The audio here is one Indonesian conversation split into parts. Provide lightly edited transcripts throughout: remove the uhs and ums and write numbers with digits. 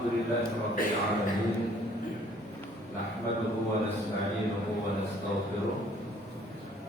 Alhamdulillah Rabbil Alamin. Nahmaduhu wa nasta'inuhu wa nastaghfiruh.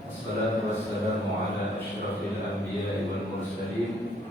Wassalatu wassalamu ala asyrafil anbiya'i wal mursalin,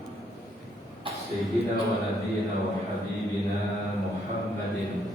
Sayyidina wa nabiyyina wa habibina Muhammadin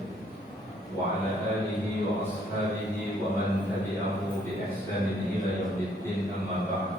wa ala alihi wa ashabihi wa man tabi'ahu bi ihsanin ila yaumiddin, amma ba'd.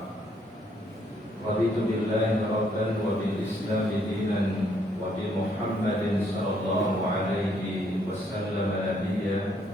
Raditu billahi rabban wa bil islami dinan wa bi Muhammadin sallallahu alaihi wasallam nabiyya.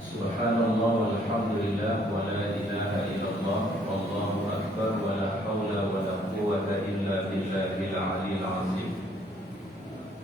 Subhanallah walhamdulillah wa la ilaha illallah wallahu akbar wa la hawla wa la quwwata illa billahil aliyyil azim.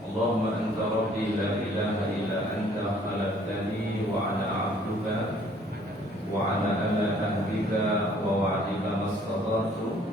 Allahumma anta rabbi la ilaha illa anta khalaqtani wa ana 'abduka wa ana ala ahdika wa wa'dika mastata'tu.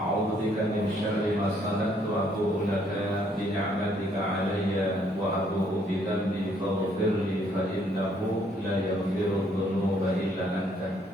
A'udzu bika min syarri ma sana'tu wa atubu laka bi ni'matika 'alayya wa atubu bi dhanbi faghfir li fa innahu la yaghfiru dhunuba illa anta.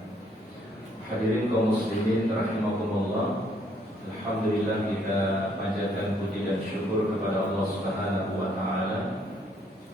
Hadirin kaum muslimin rahimakumullah, alhamdulillah kita panjatkan puji dan syukur kepada Allah Subhanahu wa taala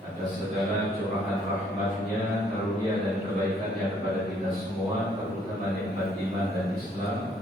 atas segala curahan rahmat-Nya, karunia dan kebaikan-Nya kepada kita semua, terutama nikmat iman dan Islam.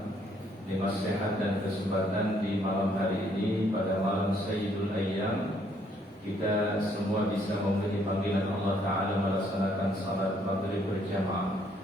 Nikmat sehat dan kesempatan di malam hari ini, pada malam Sayyidul Ayyam, kita semua bisa memenuhi panggilan Allah Ta'ala melaksanakan salat maghrib berjamaah.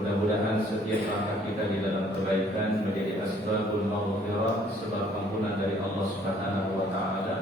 Mudah-mudahan setiap langkah kita di dalam kebaikan menjadi asbabul maghfirah, sebab ampunan dari Allah Subhanahu wa Ta'ala,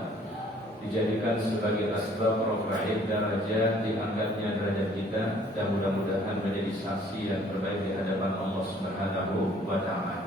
dijadikan sebagai asbab rafa'id darajat, diangkatnya derajat kita, dan mudah-mudahan menjadi saksi yang terbaik di hadapan Allah Subhanahu wa Ta'ala.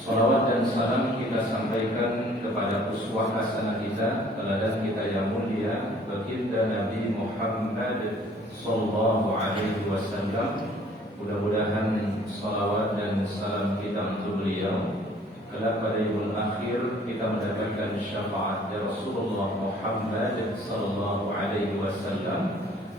Salawat dan salam kita sampaikan kepada uswah hasanah kita, teladan kita yang mulia, baginda Nabi Muhammad sallallahu alaihi wasallam. Mudah-mudahan salawat dan salam kita untuk beliau kelak pada yaumul akhir kita mendapatkan syafaat dari Rasulullah Muhammad sallallahu alaihi wasallam.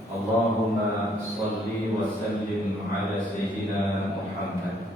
Allahumma salli wa sallim ala sayyidina Muhammad.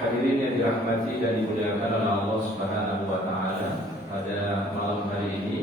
Hadirin yang dirahmati dan dimuliakan oleh Allah Subhanahu wa taala, pada malam hari ini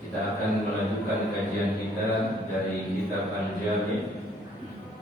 kita akan melanjutkan kajian kita dari kitab Al-Jami'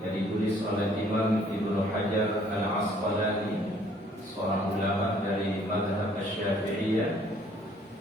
yang ditulis oleh Imam Ibnu Hajar Al-Asqalani, seorang ulama dari mazhab Asy-Syafi'iyah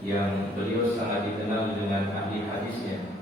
yang beliau sangat dikenal dengan ahli hadisnya,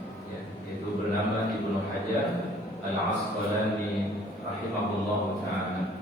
yaitu bernama Ibnu Hajar Al-Asqalani rahimahullahu taala.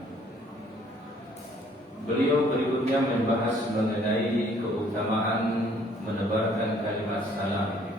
Beliau berikutnya membahas mengenai keutamaan menebarkan kalimat salam.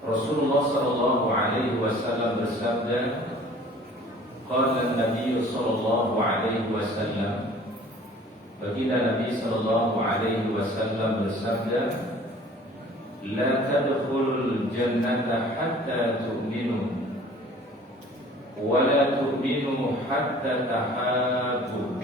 Rasulullah sallallahu alaihi wasallam bersabda, qala Nabi sallallahu alaihi wasallam, baginda Nabi sallallahu alaihi wasallam bersabda, la tadkhulul jannata hatta tu'minu wala tu'minu hatta tahabbu.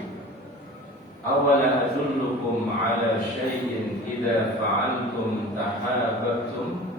Awala adullukum ala syai'in idza fa'altum tahabbtum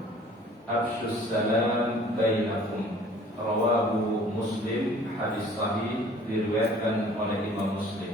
afshus salam bainakum. Rawahu Muslim, hadis sahih diriwayatkan oleh Imam Muslim.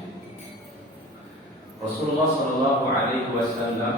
Rasulullah sallallahu alaihi wasallam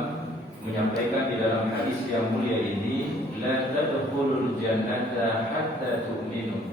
menyampaikan di dalam hadis yang mulia ini, la tadkhulul jannata hatta tu'minu.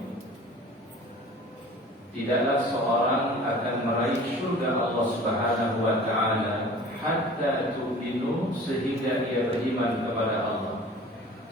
Tidaklah seorang akan meraih surga Allah Subhanahu wa taala hatta tu'minu, sehingga ia beriman kepada Allah.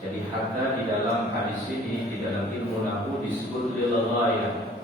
Jadi hatta di dalam hadis ini, di dalam ilmu nahwu disebut lil ghayah.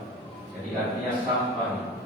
Jadi artinya sampai.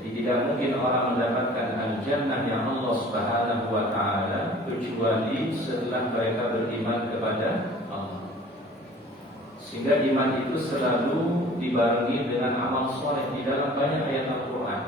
Jadi tidak mungkin orang mendapatkan al-jannah yang Allah Subhanahu wa taala kecuali setelah mereka beriman kepada Allah. Sehingga iman itu selalu dibarengi dengan amal soleh di dalam banyak ayat Al-Quran.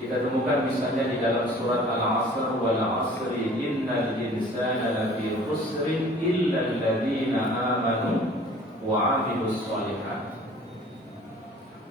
Kita temukan misalnya di dalam surat Al-Asr, wal 'asri innal insana lafi khusrin illa alladziina amanu wa 'amilus shalihat.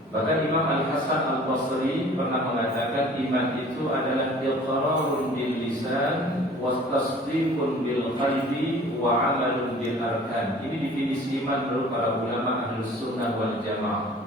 Bahkan Imam Al-Hasan Al-Basri pernah mengatakan iman itu adalah iqrarun bil lisan wa tasdiqun bil qalbi wa 'amalun bil arkan. Ini definisi iman menurut para ulama Ahlus Sunnah wal Jamaah.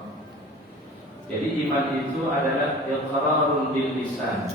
Jadi iman itu adalah iqrarun bil lisan,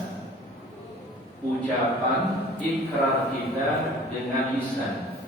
ucapan ikrar kita dengan lisan.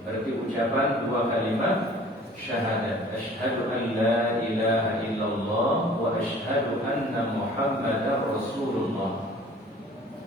Berarti ucapan dua kalimat syahadat, asyhadu an la ilaha illallah wa asyhadu anna muhammadar rasulullah.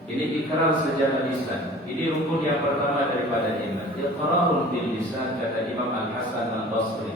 Ini ikrar secara lisan. Ini rukun yang pertama daripada iman. Iqrarun bil lisan, kata Imam Al-Hasan Al-Basri.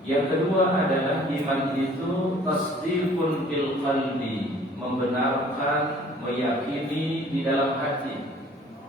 Yang kedua adalah iman itu tasdiqun bil qalbi, membenarkan, meyakini di dalam hati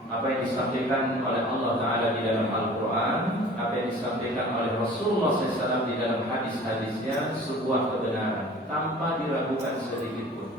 apa yang disampaikan oleh Allah Ta'ala di dalam Al-Quran, apa yang disampaikan oleh Rasulullah SAW di dalam hadis-hadisnya, sebuah kebenaran tanpa diragukan sedikit pun.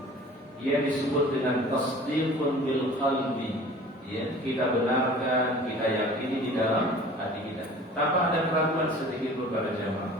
Ia disebut dengan tasdiqun bil qalbi, ya, kita benarkan, kita yakini di dalam hati kita tanpa ada keraguan sedikit pun pada jamaah.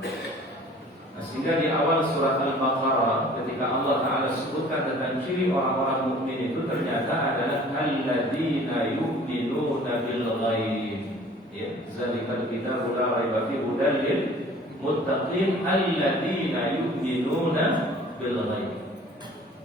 Nah, sehingga di awal surat Al-Baqarah ketika Allah Ta'ala sebutkan tentang ciri orang-orang mukmin itu ternyata adalah alladzina yu'minuna bil ghaib, ya, zalikal kitabu la raiba fihi hudan lil muttaqin alladzina yu'minuna bil ghaib.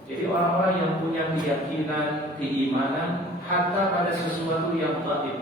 Jadi orang-orang yang punya keyakinan, keimanan hatta pada sesuatu yang gaib,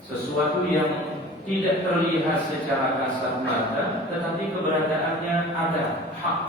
sesuatu yang tidak terlihat secara kasat mata, tetapi keberadaannya ada, hak,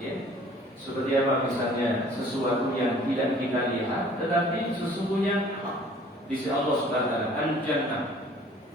ya. Seperti apa misalnya sesuatu yang tidak kita lihat, tetapi sesungguhnya hak di sisi Allah Subhanahu wa taala, al-jannah,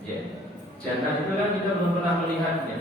ya. Jannah itu kan kita belum pernah melihatnya.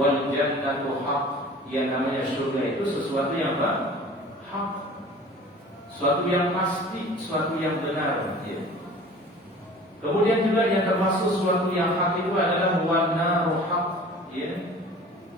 Wal jannatu haq, yang namanya surga itu sesuatu yang apa? Hak, sesuatu yang pasti, sesuatu yang benar, ya. Kemudian juga yang termasuk sesuatu yang hak itu adalah wan-naru haq, ya.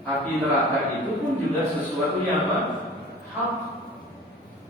Api neraka itu pun juga sesuatu yang apa? Hak.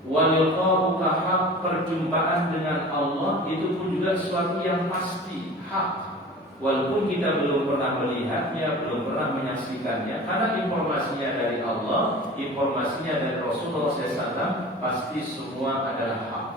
Wa liqa'uka haq, perjumpaan dengan Allah itu pun juga sesuatu yang pasti, hak. Walaupun kita belum pernah melihatnya, belum pernah menyaksikannya, karena informasinya dari Allah, informasinya dari Rasulullah SAW, pasti semua adalah hak.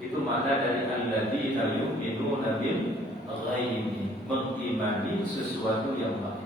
Itu makna dari alladzina yu'minuna bil ghaibi, mengimani sesuatu yang baik.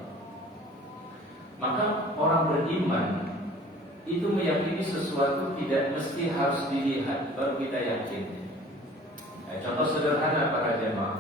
Maka orang beriman itu meyakini sesuatu tidak mesti harus dilihat baru kita yakin. Contoh sederhana para jemaah,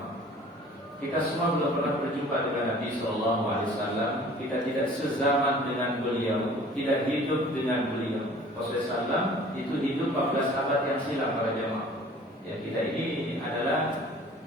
kita semua belum pernah berjumpa dengan Nabi Sallallahu Alaihi Wasallam. Kita tidak sezaman dengan beliau, tidak hidup dengan beliau. Rasulullah SAW itu hidup 14 abad yang silam para jemaah. Ya, kita ini adalah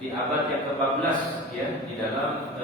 di abad yang ke-14, ya, di dalam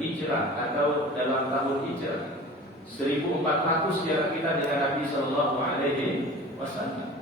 hijrah atau dalam tahun hijrah 1400 jarak kita dengan Nabi Sallallahu Alaihi Wasallam.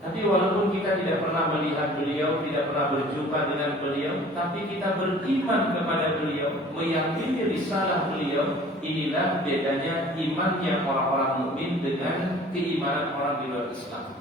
Tapi walaupun kita tidak pernah melihat beliau, tidak pernah berjumpa dengan beliau, tapi kita beriman kepada beliau, meyakini risalah beliau. Inilah bedanya imannya orang-orang mukmin dengan keimanan orang di luar Islam.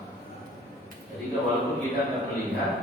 Jadi walaupun kita tidak melihat,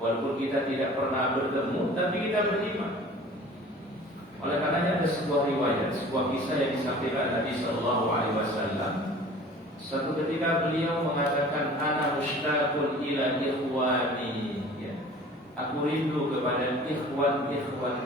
walaupun kita tidak pernah bertemu, tapi kita beriman. Oleh karenanya ada sebuah riwayat, sebuah kisah yang disampaikan Nabi Sallallahu Alaihi Wasallam. Suatu ketika beliau mengatakan, ana mushtaqun ila ikhwani, ya. Aku rindu kepada ikhwan-ikhwan,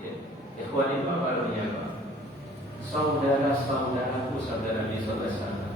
ya. Ikhwan itu apa artinya, Pak? Saudara-saudaraku, saudara Nabi Sallallahu Alaihi Wasallam.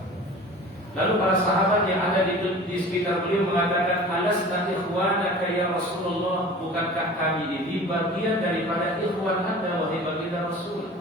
Lalu para sahabat yang ada di sekitar beliau mengatakan, alasna ikhwanaka ya Rasulullah, bukankah kami ini bagian daripada ikhwan Anda wahai baginda Rasul?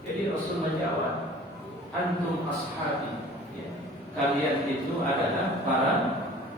Jadi Rasul menjawab, antum ashabi, ya. Kalian itu adalah para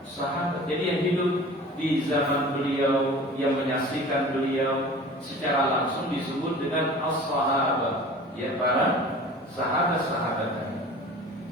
sahabat. Jadi yang hidup di zaman beliau, yang menyaksikan beliau secara langsung disebut dengan as-sahabah, ya, para sahabat-sahabat.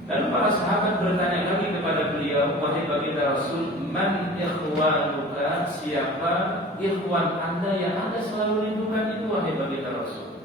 Lalu para sahabat bertanya lagi kepada beliau, wahai baginda Rasul, man ikhwanuka, siapa ikhwan Anda yang Anda selalu rindukan itu wahai baginda Rasul?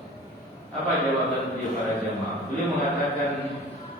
Apa jawaban beliau para jemaah? Beliau mengatakan,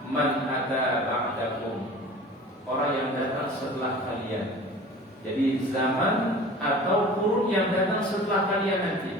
man ada ba'dakum, orang yang datang setelah kalian. Jadi zaman atau kurun yang datang setelah kalian nanti.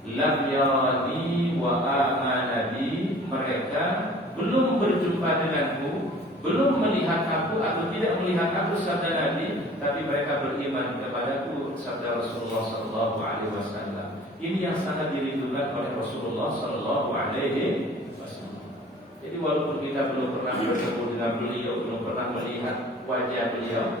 Lam yarani wa amana bi, mereka belum berjumpa denganku, belum melihat aku atau tidak melihat aku sabda Nabi, tapi mereka beriman kepadaku sabda Rasulullah Sallallahu Alaihi Wasallam. Ini yang sangat dirindukan oleh Rasulullah Sallallahu Alaihi Wasallam. Jadi walaupun kita belum pernah bertemu dengan beliau, belum pernah melihat wajah beliau,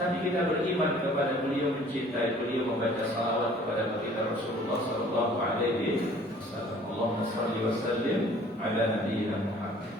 tapi kita beriman kepada beliau, mencintai beliau, membaca salawat kepada baginda Rasulullah sallallahu alaihi wasallam. Allahumma shalli wa sallim ala nabiyyina Muhammad.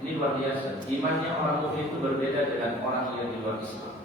Ini luar biasa. Imannya orang mukmin itu berbeda dengan orang yang di luar Islam.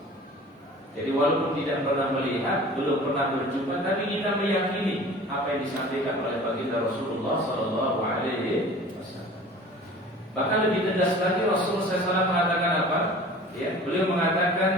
Jadi walaupun tidak pernah melihat, belum pernah berjumpa, tapi kita meyakini apa yang disampaikan oleh baginda Rasulullah sallallahu alaihi wasallam. Bahkan lebih tegas lagi Rasulullah SAW mengatakan apa? Ya, beliau mengatakan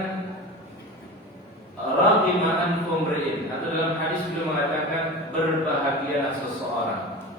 Raghima ankum ri'in, atau dalam hadis beliau mengatakan berbahagialah seseorang,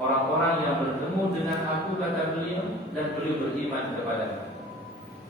orang-orang yang bertemu dengan aku, kata beliau, dan beliau beriman kepada.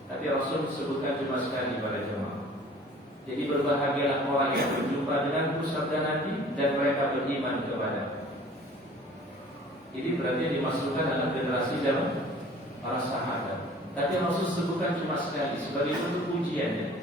Tapi Rasul sebutkan cuma sekali pada jemaah. Jadi berbahagialah orang yang berjumpa denganku, sabda Nabi, dan mereka beriman kepada. Ini berarti dimasukkan dalam generasi zaman para sahabat. Tapi Rasul sebutkan cuma sekali sebagai bentuk ujiannya.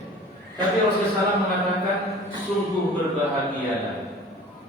Tapi Rasulullah SAW mengatakan sungguh berbahagialah,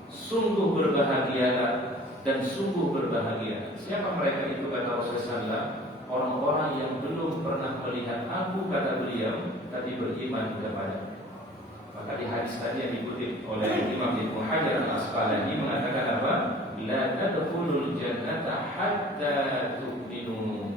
sungguh berbahagialah, dan sungguh berbahagia. Siapa mereka itu, kata Rasulullah SAW? Orang-orang yang belum pernah melihat aku, kata beliau, tapi beriman kepada. Maka di hadis tadi yang dikutip oleh Imam Ibnu Hajar Al-Asqalani mengatakan apa? La tadkhulul jannata hatta tu'minu.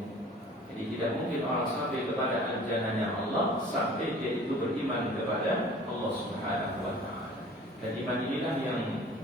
Jadi tidak mungkin orang sampai kepada al-jannahnya Allah sampai dia itu beriman kepada Allah Subhanahu wa taala. Dan iman inilah yang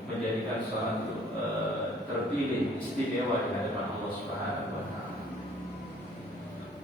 menjadikan seorang itu terpilih, istimewa di hadapan Allah Subhanahu wa taala.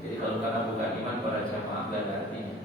Jadi kalau karena bukan iman, para jamaah tidak ada artinya.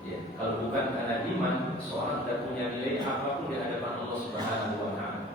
Ya, kalau bukan karena iman, seorang tidak punya nilai apapun di hadapan Allah Subhanahu wa taala.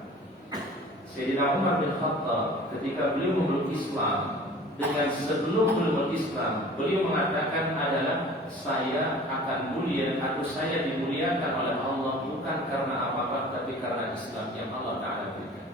Sayyidina Umar bin Khattab ketika beliau memeluk Islam dengan sebelum memeluk Islam, beliau mengatakan adalah saya akan mulia atau saya dimuliakan oleh Allah bukan karena apa-apa, tapi karena Islam yang Allah Ta'ala berikan.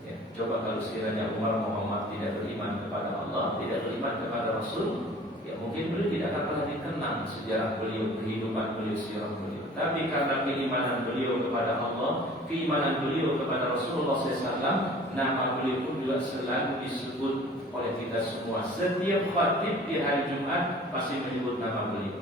Ya, coba kalau sekiranya Umar Muhammad tidak beriman kepada Allah, tidak beriman kepada Rasul, ya mungkin beliau tidak akan pernah dikenang sejarah beliau, kehidupan beliau, sirah beliau. Tapi karena keimanan beliau kepada Allah, keimanan beliau kepada Rasulullah SAW, nama beliau pun juga selalu disebut oleh kita semua. Setiap khatib di hari Jumat pasti menyebut nama beliau.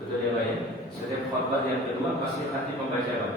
Betul ya Pak ya? Setiap khutbah yang kedua pasti khatib membaca apa?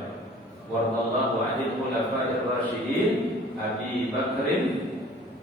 Warallahu anil khulafa'ir rasyidin Abi Bakrin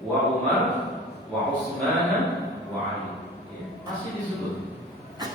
wa Umar wa Utsman wa Ali. Ya, pasti disebut.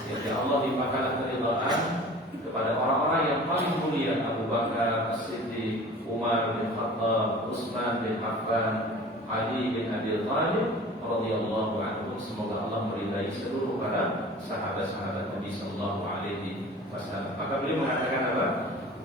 Ya Allah limpahkanlah keridhaan kepada orang-orang yang paling mulia, Abu Bakar As-Siddiq, Umar bin Khattab, Utsman bin Affan, Ali bin Abi Thalib radhiyallahu anhum. Semoga Allah meridai seluruh para sahabat-sahabat Nabi sallallahu alaihi wasallam. Maka beliau mengatakan apa?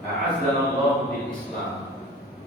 A'azzanallahu bil Islam.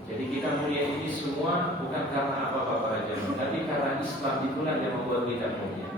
Jadi kita mulia ini semua bukan karena apa-apa para jemaah, tapi karena Islam itulah yang membuat kita mulia.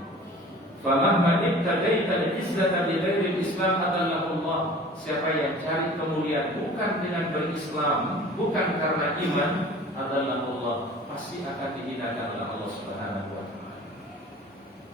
Famahma ibtadaita al-izzata bi ghairi al-Islam adallahu Allah. Siapa yang cari kemuliaan bukan dengan berislam, bukan karena iman, adallahu Allah, pasti akan dihinakan oleh Allah Subhanahu wa taala.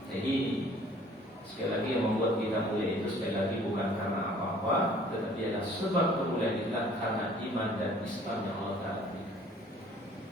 Jadi sekali lagi yang membuat kita mulia itu sekali lagi bukan karena apa-apa, tetapi adalah sebab kemuliaan kita karena iman dan Islam yang Allah Ta'ala berikan.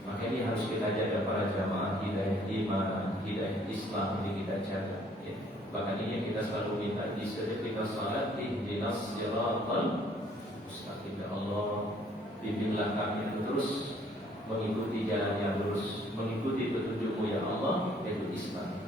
Maka ini harus kita jaga para jamaah, hidayah iman, hidayah Islam ini kita jaga. Ya. Bahkan ini yang kita selalu minta di setiap kita salat, ihdinas siratal mustaqim. Ya Allah, bimbinglah kami terus mengikuti jalan yang lurus, mengikuti petunjuk-Mu ya Allah, yaitu Islam.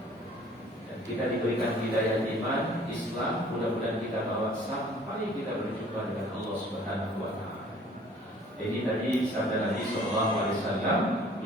Kita diberikan hidayah iman, Islam, mudah-mudahan kita bawa sampai kita berjumpa dengan Allah Subhanahu wa taala. Ini tadi sabda Nabi sallallahu alaihi wasallam,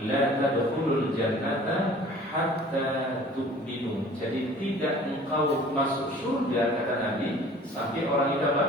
la tadkhulul jannata hatta tu'minu. Jadi tidak engkau masuk surga, kata Nabi, sampai orang itu apa?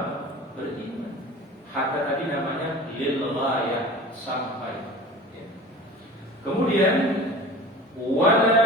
Beriman. Hatta tadi namanya lil ghayah, sampai. Kemudian wala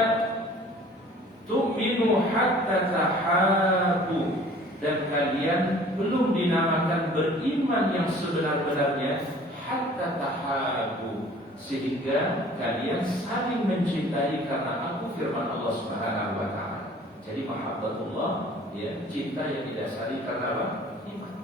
tu'minu hatta tahabu, dan kalian belum dinamakan beriman yang sebenar-benarnya hatta tahabu, sehingga kalian saling mencintai karena aku, firman Allah Subhanahu wa taala. Jadi mahabbatullah, ya, cinta yang didasari karena apa? Iman.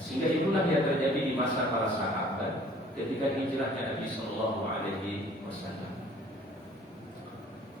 Sehingga itulah yang terjadi di masa para sahabat ketika hijrahnya Nabi sallallahu alaihi wasallam.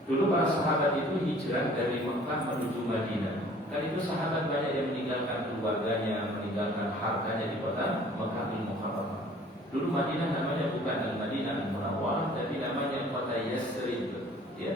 Dulu para sahabat itu hijrah dari Mekah menuju Madinah. Kan itu sahabat banyak yang meninggalkan keluarganya, meninggalkan hartanya di kota Mekahul Mukarramah. Dulu Madinah namanya bukan Al-Madinah Al-Munawwarah, tapi namanya kota Yasrib. Ya,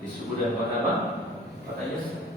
disebut dengan kota apa? Kota Yasrib.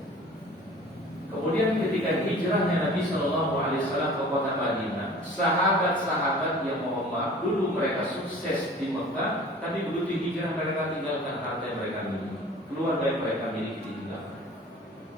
Kemudian ketika hijrahnya Nabi Shallallahu Alaihi Wasallam ke kota Madinah, sahabat-sahabat yang mohon maaf dulu mereka sukses di Mekah, tapi begitu hijrah mereka tinggalkan harta yang mereka miliki, keluarga yang mereka miliki ditinggalkan.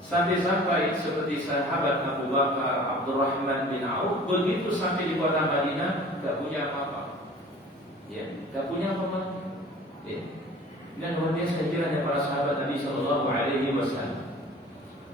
Sampai-sampai seperti sahabat Abu Bakar, Abdurrahman bin Auf, begitu sampai di kota Madinah, tak punya apa-apa, ya, tak punya apa-apa. Ya. Dan luar biasa hijrahnya para sahabat Nabi Shallallahu Alaihi Wasallam.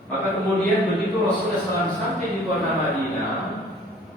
Maka kemudian begitu Rasulullah SAW sampai di kota Madinah,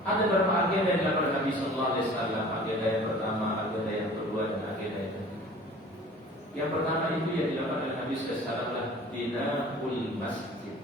ada beberapa agenda yang dilakukan Nabi Sallallahu Alaihi Wasallam. Agenda yang pertama, agenda yang kedua, dan agenda yang ketiga. Yang pertama itu yang dilakukan oleh Nabi Sallallahu Alaihi Wasallam adalah bina'ul masjid.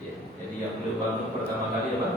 Ya, jadi yang beliau bangun pertama kali apa?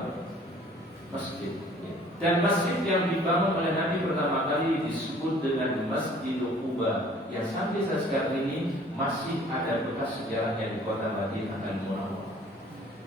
Masjid. Ya. Dan masjid yang dibangun oleh Nabi pertama kali disebut dengan Masjidul Quba, yang sampai saat ini masih ada bekas sejarahnya di kota Madinah Al-Munawwarah.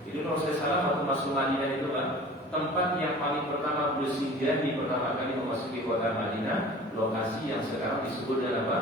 Itu Rasulullah waktu masuk Madinah itu kan tempat yang paling pertama beliau singgahi pertama kali memasuki kota Madinah, lokasi yang sekarang disebut dengan apa?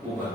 Quba.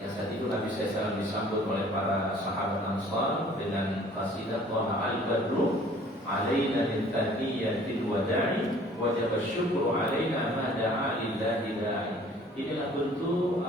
Yang saat itu Nabi SAW disambut oleh para sahabat Ansar dengan qasidah Taha al-Badru alaina lil-taniyatil wada'i wajib syukru alaina ma da'a lillahi da'i. Inilah bentuk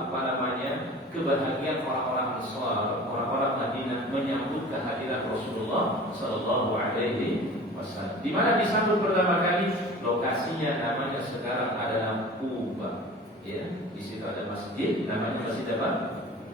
kebahagiaan orang-orang Ansar, orang-orang Madinah menyambut kehadiran Rasulullah Sallallahu Alaihi Wasallam. Di mana disambut pertama kali? Lokasinya namanya sekarang adalah Quba. Ya, di situ ada masjid, namanya masjid apa?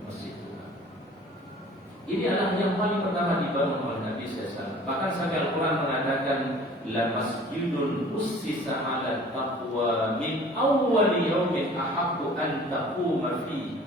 Masjid Quba. Ini adalah yang paling pertama dibangun oleh Nabi SAW. Bahkan sampai Al-Quran mengatakan la masjidun ussisa ala taqwa min awwali yaumin ahaqqu an taquma fi.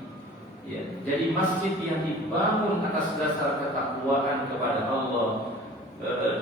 Ya, jadi masjid yang dibangun atas dasar ketakwaan kepada Allah,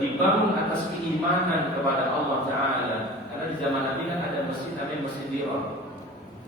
dibangun atas keimanan kepada Allah Ta'ala. Karena di zaman Nabi kan ada masjid namanya Masjid Dirar.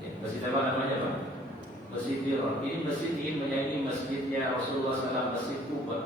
Ya, masjid apa namanya Pak? Masjid Dirar. Ini masjid ingin menyaingi masjidnya Rasulullah SAW, Masjid Quba.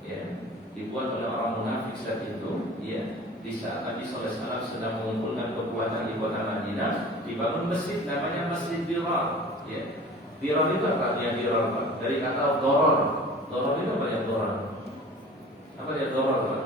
Ya, dibuat oleh orang munafik saat itu. Ya, di saat Nabi SAW sedang mengumpulkan kekuatan di kota Madinah, dibangun masjid namanya Masjid Dirar. Ya. Dirar itu apa artinya dirar Pak? Dari kata doror. Doror itu apa ya doror? Apa ya doror Pak?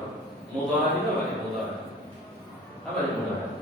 Mudarat itu apa ya mudarat? Apa ya mudarat?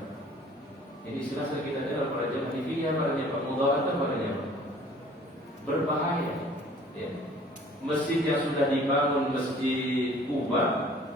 Ini istilah kita dengar pada zaman ini apa artinya Pak? Mudarat itu apa artinya Pak? Berbahaya. Ya. Masjid yang sudah dibangun Masjid Quba,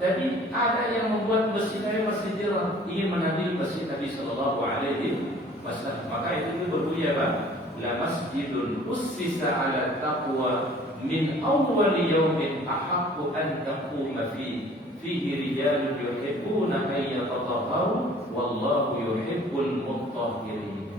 tapi ada yang membuat masjid Masjid Dirar, ingin menandingi masjid Nabi Sallallahu Alaihi Wasallam. Maka itu berbunyi apa? La masjidun ussisa ala taqwa min awwali yaumin ahaqqu an taquma fihi rijalun yuhibbuna an yatatahharu wallahu yuhibbul mutahhirin.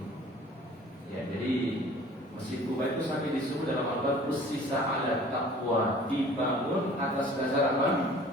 Ya, jadi Masjid Quba itu sampai disebut dalam Al-Quran ussisa ala taqwa, dibangun atas dasar apa?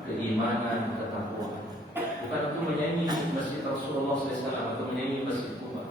Keimanan, ketakwaan. Bukan untuk menyaingi Masjid Rasulullah SAW atau menyaingi Masjid Quba.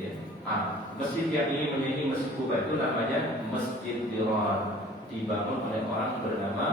Ya. Masjid yang ingin menyaingi Masjid Quba itu namanya Masjid Dirar, dibangun oleh orang bernama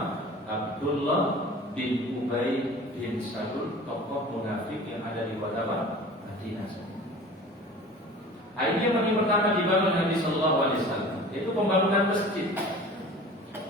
Abdullah bin Ubay bin Salul, tokoh munafik yang ada di kota Madinah. Akhirnya yang pertama dibangun Nabi Sallallahu Alaihi Wasallam itu pembangunan masjid.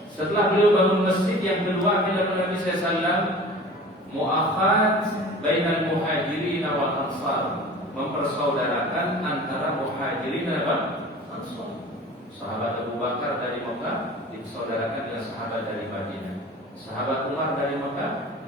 Setelah beliau bangun masjid, yang kedua adalah Nabi SAW mu'akhad bainal muhajirin wal ansar, mempersaudarakan antara muhajirin dan ansar. Sahabat Abu Bakar dari Mekah dipersaudarakan dengan sahabat dari Madinah. Sahabat Umar dari Mekah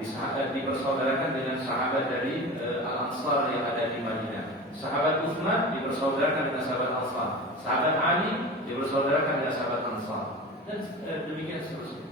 dipersaudarakan dengan sahabat dari Al-Ansar yang ada di Madinah. Sahabat Utsman dipersaudarakan dengan sahabat Ansar. Sahabat Ali dipersaudarakan dengan sahabat Ansar. Dan demikian seterusnya.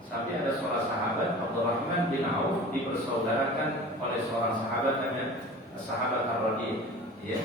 Sampai ada seorang sahabat Abdurrahman bin Auf dipersaudarakan oleh seorang sahabat namanya sahabat Ar-Rabi', ya,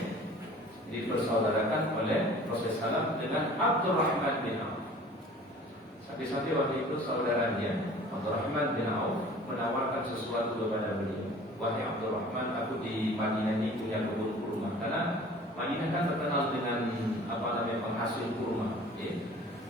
dipersaudarakan oleh Rasulullah SAW dengan Abdurrahman bin Auf. Sampai waktu itu saudaranya Abdurrahman bin Auf menawarkan sesuatu kepada beliau. Wahai Abdurrahman, aku di Madinah ini punya kebun kurma. Karena Madinah kan terkenal dengan penghasil kurma. Ya.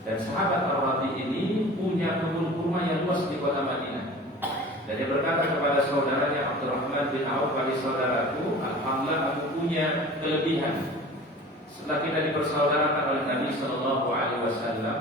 Dan sahabat Ar-Rabi ini punya kebun kurma yang luas di kota Madinah. Dan dia berkata kepada saudaranya Abdurrahman bin Auf, "Wahai saudaraku, alhamdulillah aku punya kelebihan. Setelah kita dipersaudarakan oleh Nabi Sallallahu Alaihi Wasallam,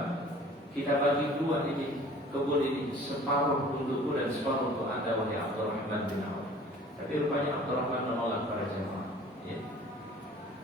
kita bagi dua ini kebun ini, separuh untukku dan separuh untuk anda, wahai Abdurrahman bin Auf." Tapi rupanya Abdurrahman menolak para jemaah. Ya.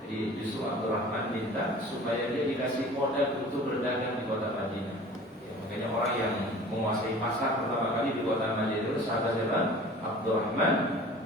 Jadi justru Abdurrahman minta supaya dia dikasih modal untuk berdagang di kota Madinah. Ya, makanya orang yang menguasai pasar pertama kali di kota Madinah itu sahabat siapa? Abdurrahman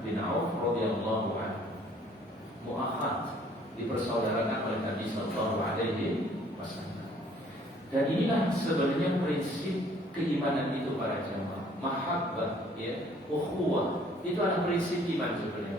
bin Auf radhiyallahu anhu. Mu'akhad, dipersaudarakan oleh Nabi Sallallahu Alaihi Wasallam. Dan inilah sebenarnya prinsip keimanan itu para jemaah. Mahabbah, ya, ukhuwah, itu adalah prinsip iman sebenarnya.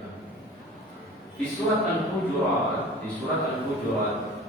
Di surat Al-Hujurat,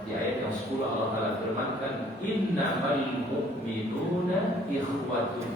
di ayat yang 10 Allah Taala firmankan, "Innamal mu'minuna ikhwatun."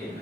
Ya.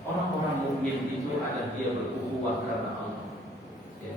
Orang-orang mukmin itu adalah dia berukhuwah karena Allah. Ya.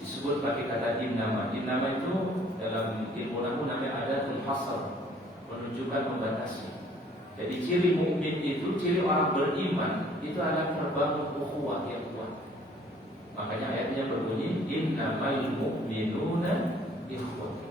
Disebut pakai kata innama. Innama itu dalam ilmu nahwu namanya adatul hasr, menunjukkan membatasi. Jadi ciri mukmin itu, ciri orang beriman itu adalah terbangun ukhuwah yang kuat. Makanya ayatnya berbunyi innamal mu'minuna ikhwatun.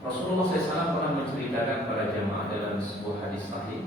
Rasulullah SAW pernah menceritakan para jemaah dalam sebuah hadis sahih.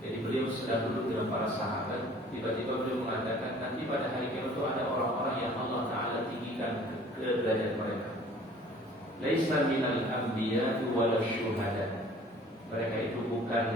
Jadi beliau sedang duduk dengan para sahabat. Tiba-tiba beliau mengatakan, nanti pada hari kiamat itu ada orang-orang yang Allah Ta'ala tinggikan ke derajat mereka. Laisa minal anbiya wala syuhada. Mereka itu bukan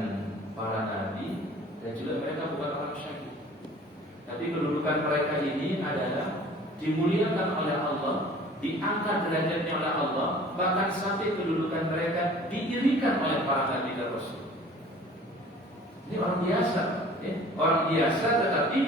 para nabi dan juga mereka bukan orang syahid. Tapi kedudukan mereka ini adalah dimuliakan oleh Allah, diangkat derajatnya oleh Allah, bahkan sampai kedudukan mereka diirikan oleh para nabi dan rasul. Ini orang biasa, ya? Orang biasa tetapi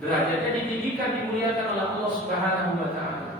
derajatnya ditinggikan, dimuliakan oleh Allah Subhanahu wa Ta'ala.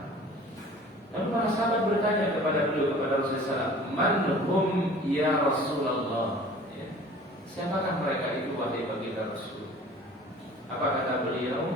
Lalu para sahabat bertanya kepada beliau, kepada Rasulullah, "Man hum ya Rasulullah?" Ya. Siapakah mereka itu wahai baginda Rasul? Apa kata beliau?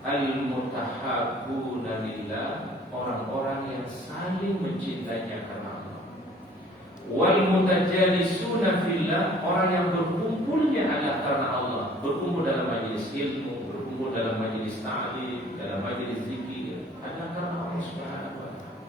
Al-mutahabbuna lillah, orang-orang yang saling mencintainya karena Allah. Wal mutajalisuna fillah, orang yang berkumpulnya adalah karena Allah. Berkumpul dalam majelis ilmu, berkumpul dalam majelis ta'lim, dalam majelis zikir, adalah karena Allah Subhanahu wa Ta'ala.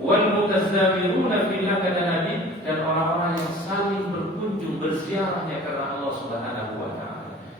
Wal mutasabiruna fillah, kata Nabi, dan orang-orang yang saling berkunjung berziarahnya karena Allah Subhanahu wa Ta'ala.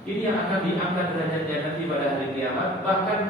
Ini yang akan diangkat derajatnya nanti pada hari kiamat. Bahkan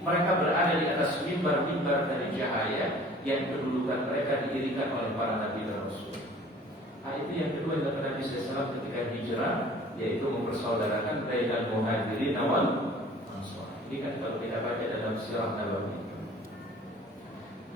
mereka berada di atas mimbar-mimbar dari cahaya yang kedudukan mereka diirikan oleh para nabi dan rasul. Nah, itu yang kedua yang Nabi SAW ketika hijrah, yaitu mempersaudarakan bainal muhajirin wal ansar. Ini kan kalau kita baca dalam sirah Nabawi.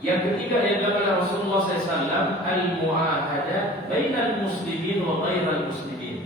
Yang ketiga yang dilakukan oleh Rasulullah SAW, al-mu'ahadah bainal muslimin wa ghairal muslimin.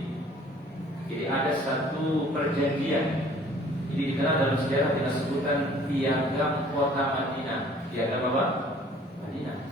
Jadi ada satu perjanjian. Ini dikenal dalam sejarah dengan sebutan piagam kota Madinah. Piagam apa? Madinah.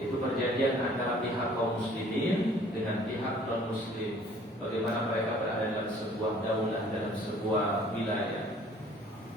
Yaitu perjanjian antara pihak kaum muslimin dengan pihak non muslim. Bagaimana mereka berada dalam sebuah daulah, dalam sebuah wilayah,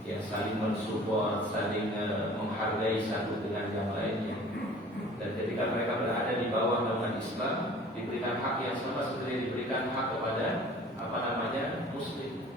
yang saling mensupport, saling menghargai satu dengan yang lainnya. Dan ketika mereka berada di bawah naungan Islam, diberikan hak yang sama seperti diberikan hak kepada muslim.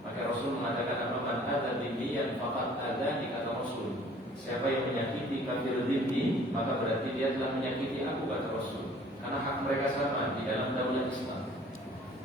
Maka Rasul mengatakan, "Man adza bimiyan faqad adzani," kata Rasul. Siapa yang menyakiti kafir dhimmi, maka berarti dia telah menyakiti aku, kata Rasul. Karena hak mereka sama di dalam daulah Islam.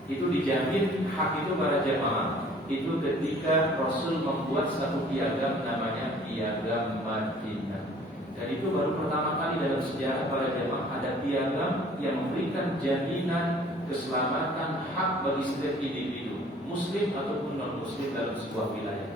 Itu dijamin hak itu para jemaah itu ketika Rasul membuat satu piagam namanya piagam Madinah. Dan itu baru pertama kali dalam sejarah para jemaah ada piagam yang memberikan jaminan keselamatan hak bagi setiap individu, muslim ataupun non muslim dalam sebuah wilayah.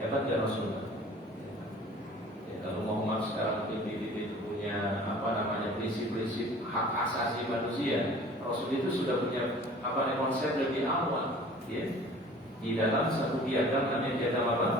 Hebat ya Rasulullah. Ya, kalau Muhammad sekarang PBB punya prinsip-prinsip hak asasi manusia, Rasul itu sudah punya konsep lebih awal, ya. Di dalam satu piagam namanya piagam apa?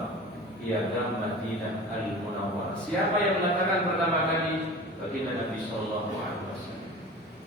Piagam Madinah Al-Munawwarah. Siapa yang meletakkan pertama kali? Baginda Nabi Sallallahu Alaihi Wasallam.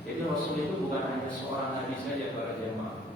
Jadi Rasul itu bukan hanya seorang nabi saja para jemaah,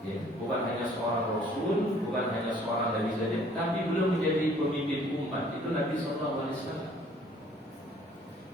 ya, bukan hanya seorang Rasul, bukan hanya seorang nabi saja, tapi beliau menjadi pemimpin umat. Itu Nabi Sallallahu Alaihi Wasallam.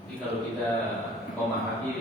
Jadi kalau kita memahami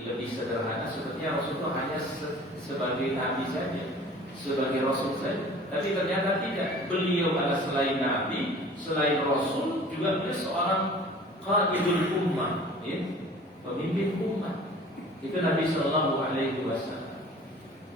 lebih sederhana sepertinya Rasulullah hanya sebagai nabi saja, sebagai rasul saja. Tapi ternyata tidak. Beliau adalah selain nabi, selain rasul, juga beliau seorang qaidul ummah, ya? Pemimpin umat. Itu Nabi Sallallahu Alaihi Wasallam.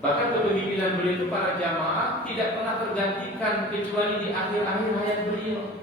Bahkan kepemimpinan beliau itu para jamaah tidak pernah tergantikan kecuali di akhir-akhir hayat beliau.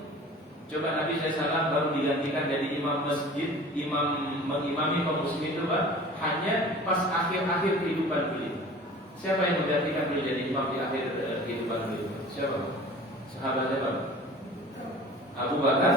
Coba Nabi SAW baru digantikan dari imam masjid, imam mengimami kaum muslimin itu Pak, hanya pas akhir-akhir kehidupan beliau. Siapa yang menggantikan beliau jadi imam di akhir kehidupan beliau? Siapa? Sahabat siapa? Abu Bakar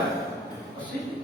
As-Siddiq.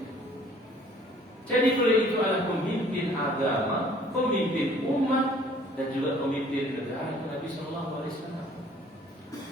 Jadi beliau itu adalah pemimpin agama, pemimpin umat, dan juga pemimpin negara itu Nabi Sallallahu Alaihi Wasallam.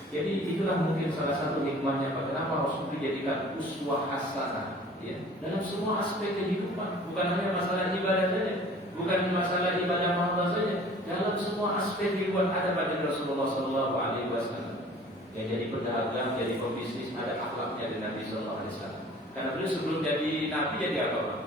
Jadi itulah mungkin salah satu hikmahnya Pak, kenapa Rasul dijadikan uswah hasanah, ya, dalam semua aspek kehidupan, bukan hanya masalah ibadah saja, bukan masalah ibadah mahdoh saja, dalam semua aspek kehidupan ada pada Rasulullah Sallallahu Alaihi Wasallam. Yang jadi pedagang, jadi pebisnis, ada akhlaknya dari Nabi Sallallahu Alaihi Wasallam. Karena beliau sebelum jadi nabi jadi apa Pak?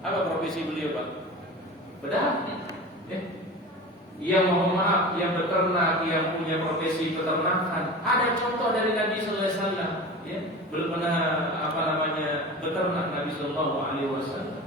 Apa profesi beliau Pak? Pedagang, ya. Yang mohon maaf, yang beternak, yang punya profesi peternakan. Ada contoh dari Nabi Sallallahu Alaihi Wasallam, ya, belum pernah beternak Nabi Sallallahu Alaihi Wasallam.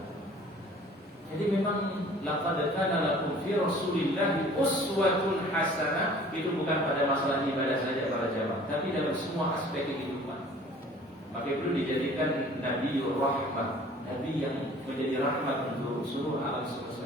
Jadi memang laqad kana lakum fi Rasulillahi uswatun hasanah, itu bukan pada masalah ibadah saja para jamaah, tapi dalam semua aspek kehidupan. Maka perlu dijadikan Nabiur Rahmah, Nabi yang menjadi rahmat untuk seluruh alam semesta.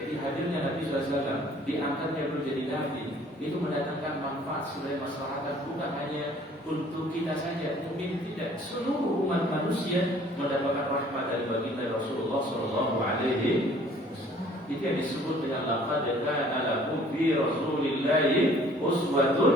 Jadi hadirnya Nabi SAW, diangkatnya menjadi Nabi, itu mendatangkan manfaat sebagai masyarakat, bukan hanya untuk kita saja, mungkin tidak, seluruh umat manusia mendapatkan rahmat dari baginda Rasulullah Sallallahu Alaihi Wasallam. Itu yang disebut dengan laqad kana lakum fi Rasulillahi uswatun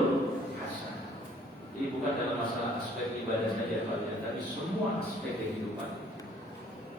hasanah. Jadi bukan dalam masalah aspek ibadah saja, tapi semua aspek kehidupan.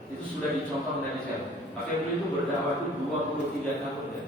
Itu sudah dicontoh dari siapa? Maka beliau itu berdakwah itu 23 tahun ya.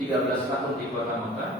13 tahun di kota Mekah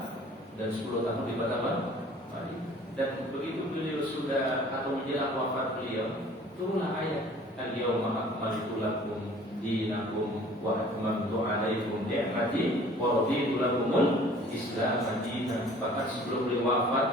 dan 10 tahun di kota Madinah. Dan begitu beliau sudah atau menjelang wafat beliau, turunlah ayat Al-Yawma akmaltu lakum dinakum wa atmamtu alaikum ni'mati wa raditu lakumul Islam dinan. Bahkan sebelum beliau wafat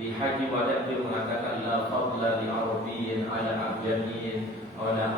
di haji wada beliau mengatakan la fadla li arabiyyin ala abjamiyyin ala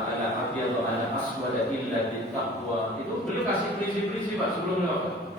abyad ala aswad illa bittaqwa. Itu beliau kasih prinsip-prinsip Pak sebelum wafat.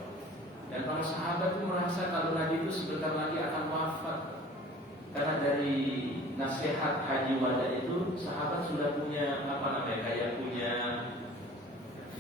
Dan para sahabat itu merasa kalau Nabi itu sebentar lagi akan wafat. Karena dari nasihat haji wada itu sahabat sudah punya kayak punya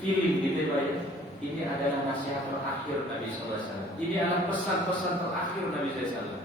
feeling gitu Pak ya. Ini adalah nasihat terakhir Nabi sallallahu alaihi wasallam. Ini adalah pesan-pesan terakhir Nabi sallallahu alaihi wasallam.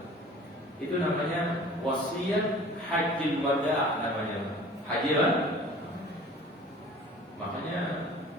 Itu namanya wasiat hajjil wada namanya. Haji lah. Makanya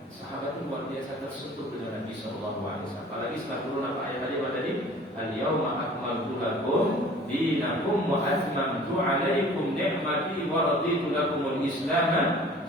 sahabat itu luar biasa tersentuh dengan Nabi Sallallahu Alaihi Wasallam. Apalagi setelah turun apa ayat tadi apa tadi? Al-yawma akmaltu lakum dinakum wa atmamtu alaikum ni'mati wa raditu lakumul Islam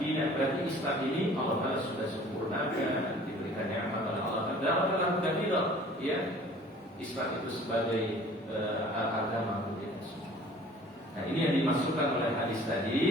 dinan. Berarti Islam ini Allah Taala sudah sempurnakan, diberikan nikmat oleh Allah Taala. Dalam kabilah, ya, Islam itu sebagai agama kita. Nah ini yang dimasukkan oleh hadis tadi,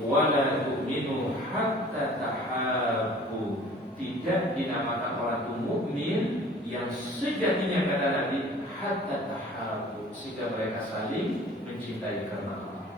wala tu'minu hatta tahabbu. Tidak dinamakan orang itu mukmin yang sejatinya kata Nabi hatta tahabbu, sehingga mereka saling mencintai karena Allah.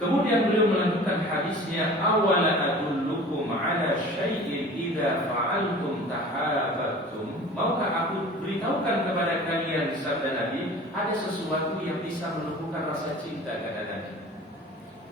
Kemudian beliau melanjutkan hadisnya, awala adullukum ala syai'in idza fa'altum tahabbtum. Maukah aku beritahukan kepada kalian, sabda Nabi, ada sesuatu yang bisa menumbuhkan rasa cinta, kata Nabi.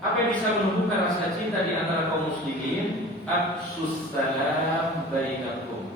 Apa yang bisa menumbuhkan rasa cinta di antara kaum muslimin? Afsus salam bainakum.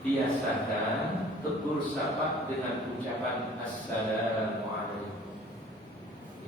Biasakan tegur sapa dengan ucapan assalamualaikum.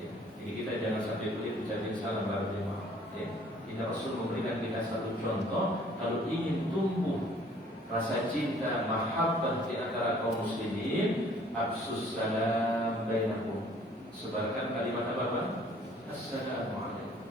Ya, jadi kita jangan sampai begitu ucapin salam baru jemaah. Ya, kita Rasul memberikan kita satu contoh, kalau ingin tumbuh rasa cinta, mahabbah di antara kaum muslimin, afsus salam bainakum. Sebarkan kalimat apa? Assalamualaikum.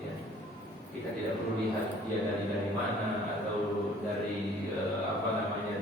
Ya. Kita tidak perlu lihat dia dari mana atau dari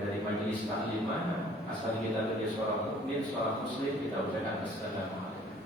dari majelis taklim mana. Asal kita dia seorang mukmin, seorang muslim, kita ucapkan assalamualaikum.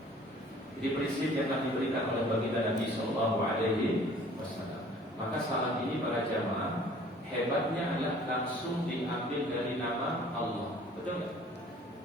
Jadi prinsip yang telah diberikan oleh baginda Nabi Sallallahu Alaihi Wasallam. Maka salam ini para jamaah hebatnya adalah langsung diambil dari nama Allah. Betul nggak?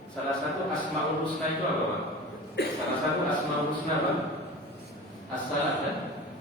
Salah satu Asmaul Husna itu apa, Pak? Salah satu Asmaul Husna apa? As-salam kan?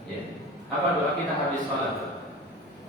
Ya. Apa doa kita habis salat?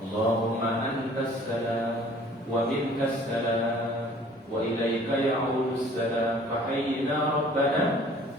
Allahumma antas salam wa minkas salam wa ilaika ya'udus salam fa hayyina rabbana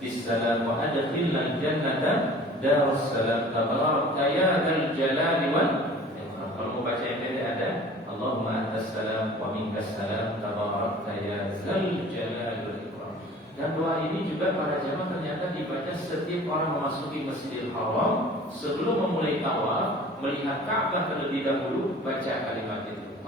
bis salam wa adkhilna al-jannata darus salam tabarakta ya dzal jalali wal ikram. Kalau mau baca yang pendek ada Allahumma antas salam wa minkas salam tabarakta ya dzal jalali wal ikram. Dan doa ini juga para jamaah ternyata dibaca setiap orang memasuki Masjidil Haram sebelum memulai tawaf, melihat Ka'bah terlebih dahulu, baca kalimat itu.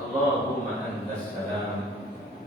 Allahumma antas salam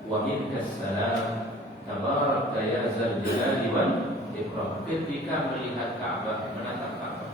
wa minkas salam tabarakta ya dzal jalali wal ikram. Ketika melihat Ka'bah, menatap Ka'bah.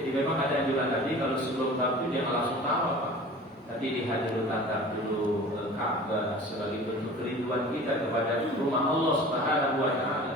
Jadi memang ada anjuran tadi kalau sebelum tawaf dia langsung tawaf, Pak. Tapi lihat dulu, tatap dulu Ka'bah sebagai bentuk kerinduan kita kepada rumah Allah Subhanahu wa taala.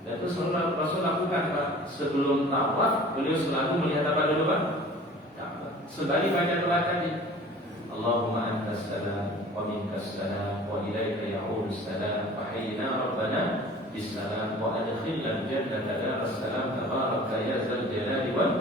Dan itu selalu Rasul lakukan, Pak. Sebelum tawaf, beliau selalu melihat apa dulu, Pak? Ka'bah. Sembari baca doa tadi. Allahumma antas salam wa minkas salam wa ilaika ya'udus salam fa hayyina rabbana bis salam wa adkhilna al-jannata daras salam tabaraka ya dzal jalali wal.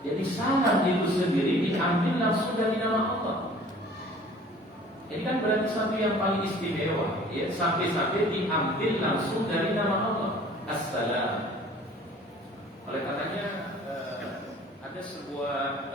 Jadi salam itu sendiri diambil langsung dari nama Allah. Ini kan berarti satu yang paling istimewa, ya, sampai-sampai diambil langsung dari nama Allah, As-Salam. Oleh karenanya ada sebuah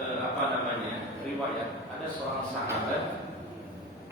riwayat, ada seorang sahabat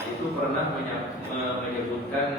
itu pernah menyebutkan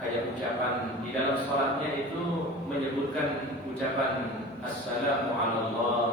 kayak ucapan di dalam sholatnya itu menyebutkan ucapan Assalamu ala Allah,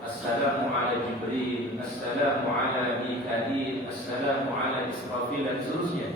Assalamu ala Jibril, Assalamu ala Mikail, Assalamu ala Israfil dan seterusnya.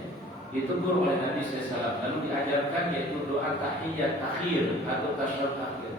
Ditegur oleh Nabi SAW. Lalu diajarkan yaitu doa tahiyyat akhir atau tasyahhud akhir.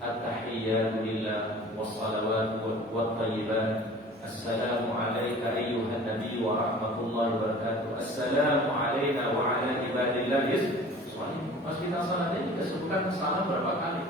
At-tahiyyatu lillah wassalawatu wattayyibat. Assalamu alayka ayyuhan nabiy wa rahmatullahi wa barakatuh. Assalamu alayna wa ala ibadillahis shalihin. Pas kita salat ini disebutkan salam berapa kali?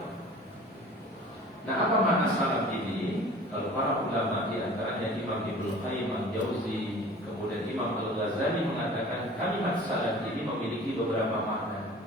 Nah, apa makna salam ini? Kalau para ulama di antaranya Imam Ibnu Qayyim al-Jauzi, kemudian Imam Al-Ghazali mengatakan kalimat salam ini memiliki beberapa makna.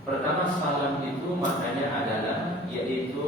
Pertama, salam itu maknanya adalah yaitu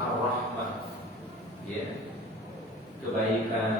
ar-rahmah, ya, kebaikan,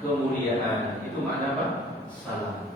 kemuliaan. Itu makna apa? Salam.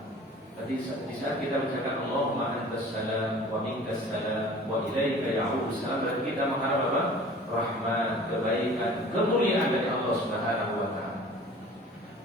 Tadi di saat kita ucapkan Allahumma antas salam wa minkas salam wa ilaika ya'udus salam, berarti kita mengharap apa? Rahmat, kebaikan, kemuliaan dari Allah Subhanahu wa taala.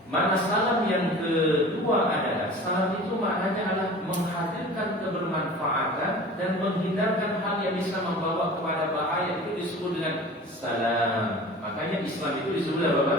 Makna salam yang kedua adalah salam itu maknanya adalah menghadirkan kebermanfaatan dan menghindarkan hal yang bisa membawa kepada bahaya. Itu disebut dengan salam. Makanya Islam itu disebut apa?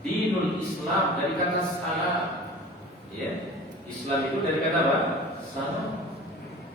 Dinul Islam, dari kata salam. Ya. Islam itu dari kata apa? Salam.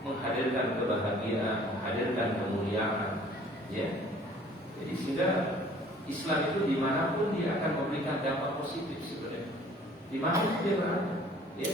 Menghadirkan kebahagiaan, menghadirkan kemuliaan, ya. Jadi sehingga Islam itu dimanapun dia akan memberikan dampak positif sebenarnya. Dimanapun dia berada, ya.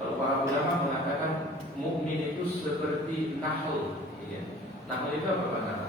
Kalau para ulama mengatakan mukmin itu seperti nahl, ya. Nahl itu apa maknanya?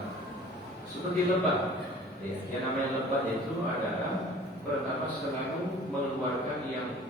Seperti lebah, ya. Yang namanya lebah itu adalah pertama selalu mengeluarkan yang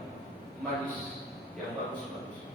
manis, yang bagus-bagus.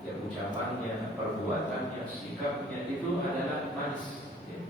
Ya, ucapannya, perbuatannya, sikapnya itu adalah manis, ya.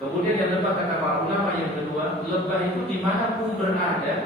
Kemudian yang lebah, kata para ulama yang kedua, lebah itu dimanapun berada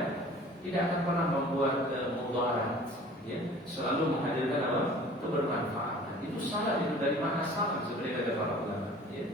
tidak akan pernah membuat mudarat, ya. Selalu menghadirkan apa? Kebermanfaatan. Itu salam, itu dari mana salam sebenarnya kata para ulama, ya.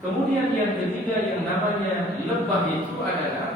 Kemudian yang ketiga yang namanya lebah itu adalah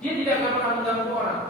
dia tidak akan pernah mengganggu orang.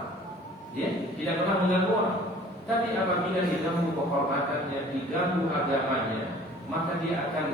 Ya, tidak pernah mengganggu orang. Tapi apabila diganggu kehormatannya, diganggu agamanya, maka dia akan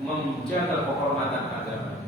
menjaga kehormatan agama.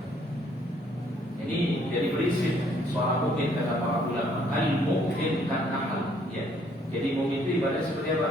Ini jadi prinsip seorang mukmin kata para ulama. Al-mu'min kan akal, ya. Jadi mukmin itu ibaratnya seperti apa?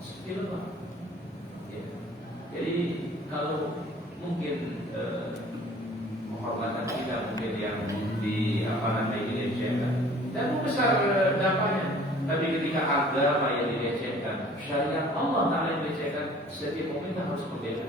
Seperti lebah. Ya. Jadi kalau mungkin kehormatan kita mungkin yang di dilecehkan, dan itu besar dampaknya. Tapi ketika agama yang dilecehkan, syariat Allah Ta'ala yang diceritakan, setiap mukmin harus membela.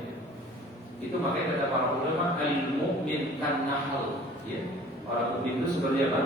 Itu makanya kata para ulama, al-mu'min kan nahal, ya. Orang mukmin itu seperti apa?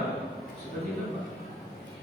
Seperti itu, Pak.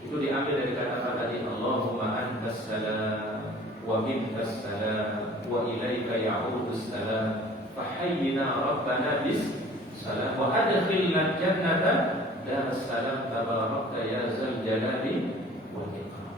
Itu diambil dari kata-kata tadi, Allahumma antas salam wa minkas salam wa ilaika ya'udus salam fahayyina rabbana bis salam wa adkhilna jannata dar salam tabarakta ya zal jalali wal ikram.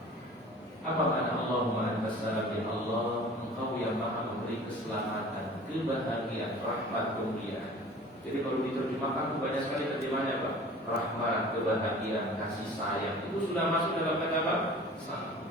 Apa makna Allahumma antas salam? Ya Allah, Engkau yang Maha memberi keselamatan, kebahagiaan, rahmat, kemuliaan. Jadi kalau diterjemahkan banyak sekali terjemahannya, Pak. Rahmat, kebahagiaan, kasih sayang, itu sudah masuk dalam kata apa? Salam.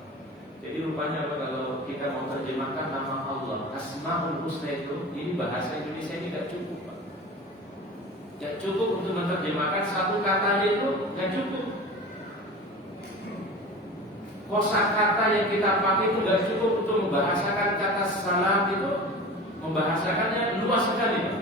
Jadi rupanya apa, kalau kita mau terjemahkan nama Allah Asmaul Husna itu, ini bahasa Indonesia tidak cukup, Pak. Tidak cukup untuk menerjemahkan satu kata itu, tidak cukup. Kosakata yang kita pakai itu tidak cukup untuk membahasakan kata salam itu, membahasakannya luas sekali, Pak.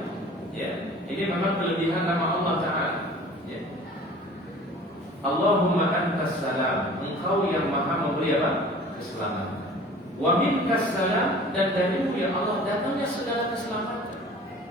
Ya, ini memang kelebihan nama Allah Ta'ala. Ya. Allahumma antas salam, Engkau yang Maha memberi apa? Keselamatan. Wa minkas salam, dan darimu ya Allah datangnya segala keselamatan.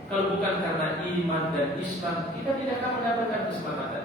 Kalau bukan karena iman dan Islam, kita tidak akan mendapatkan keselamatan.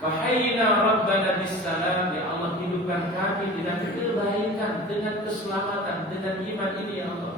Fahayyina rabbana bis salam, ya Allah hidupkan kami dengan kebaikan, dengan keselamatan, dengan iman ini ya Allah.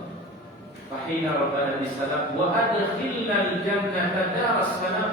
Fahayyina rabbana bis salam wa adkhilna al-jannata daras salam.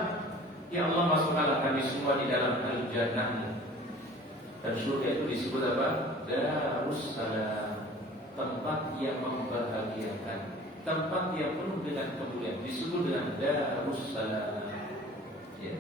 Ya Allah, masukkanlah kami semua di dalam al-jannah. Dan surga itu disebut apa? Darussalam, tempat yang membahagiakan, tempat yang penuh dengan kemuliaan, disebut dengan Darussalam. Ya.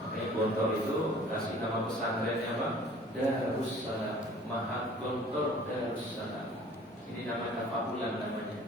Makanya Gontor itu kasih nama pesantrennya apa? Darussalam, Mahat Gontor Darussalam. Ini namanya fabulan namanya.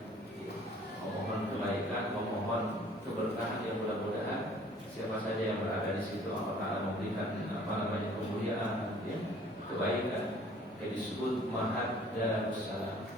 Memohon kebaikan, memohon keberkahan yang mudah-mudahan siapa saja yang berada di situ Allah Ta'ala memberikan kemuliaan, ya, kebaikan, yang disebut Mahat Darussalam.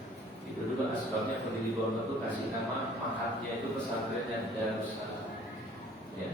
Itu juga sebabnya pendiri Gontor itu kasih nama Mahatnya itu pesantrennya Darussalam. Ya,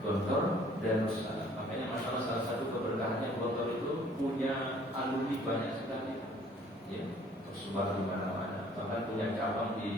Gontor Darussalam. Makanya masalah salah satu keberkahannya Gontor itu punya alumni banyak sekali. Ya, tersebar di mana-mana. Bahkan punya cabang di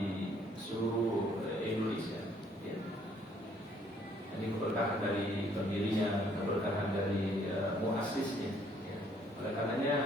seluruh Indonesia. Ya. Ini keberkahan dari pendirinya, keberkahan dari muasisnya. Ya. Oleh karenanya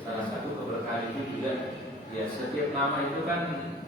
salah satu keberkahan itu juga, ya, setiap nama itu kan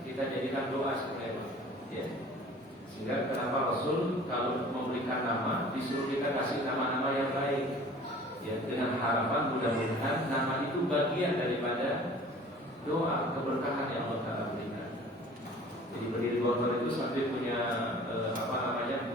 kita jadikan doa sebenarnya, ya. Sehingga kenapa Rasul kalau memberikan nama disuruh kita kasih nama-nama yang baik, ya, dengan harapan mudah-mudahan nama itu bagian daripada doa keberkahan yang Allah Ta'ala berikan. Jadi pendiri Gontor itu sampai punya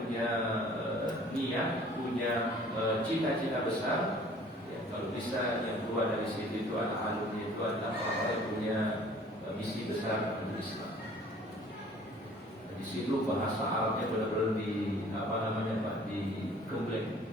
punya niat, punya cita-cita besar. Ya, kalau bisa yang keluar dari situ itu anak alumni itu adalah orang yang punya misi besar untuk Islam. Di situ bahasa Arabnya benar-benar digembleng.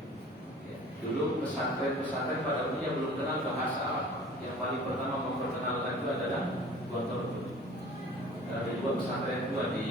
Ya, dulu pesantren pada umumnya belum kenal bahasa Arab. Yang paling pertama memperkenalkan itu adalah Gontor. Ada dua pesantren tua di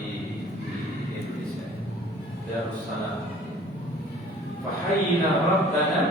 Indonesia, Darussalam. Fahayyina rabbana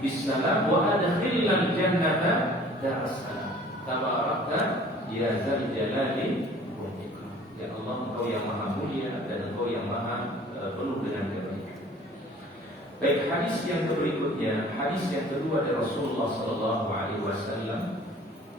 bisalam wa adkhilna al-jannata darassalam. Tabarakta ya zal jalali wal ikram. Ya Allah, Engkau yang Maha Mulia dan Engkau yang Maha penuh dengan kebaikan. Baik, hadis yang berikutnya, hadis yang kedua dari Rasulullah sallallahu alaihi wasallam,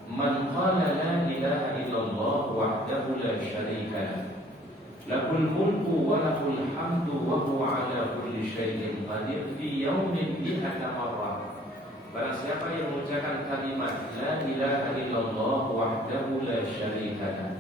man qala la ilaha illallah wahdahu la syarika lahul mulku wa lahul hamdu wa huwa ala kulli syai'in qadir fi yawmin mi'ata marrah. Barang siapa yang mengucapkan kalimat la ilaha illallah wahdahu la syarika lah,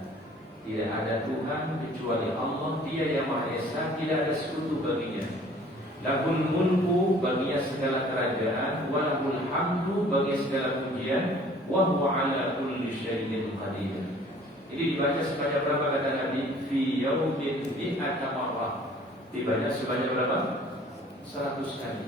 tidak ada Tuhan kecuali Allah, Dia yang Maha Esa, tidak ada sekutu baginya. Lahul mulku, baginya segala kerajaan, wa lahul hamdu, baginya segala pujian, wa huwa ala kulli syai'in qadir. Ini dibaca sebanyak berapa kata Nabi? Fi yaumin mi'ata marrah. Dibaca sebanyak berapa? 100 kali.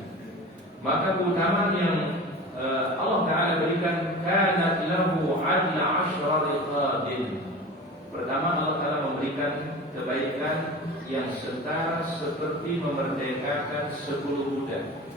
Maka keutamaan yang Allah Ta'ala berikan, kanat lahu adla asyra riqabin. Pertama, Allah Ta'ala memberikan kebaikan yang setara seperti memerdekakan 10 budak.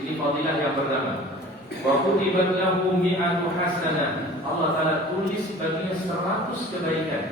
Ini fadilah yang pertama. Wa kutibat lahu mi'atu hasanah. Allah Ta'ala tulis baginya 100 kebaikan.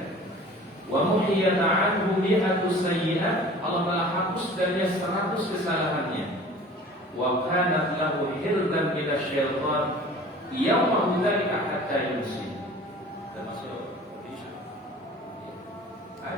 Wa muhiyata anhu mi'atu sayyi'at, Allah Ta'ala hapus darinya 100 kesalahannya. Wa kanat lahu hirdan minasyaitan yawma dzalika hatta yumsi.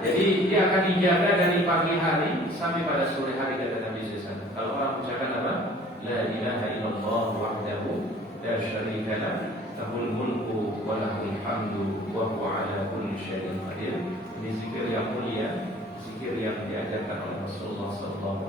Jadi dia akan dijaga dari pagi hari sampai pada sore hari, kata Nabi SAW. Kalau orang ucapkan apa? La ilaha illallah wahdahu la syarika lah, lahul mulku wa lahul hamdu wa huwa ala kulli syai'in qadir. Ini zikir yang mulia, zikir yang diajarkan oleh Rasulullah SAW.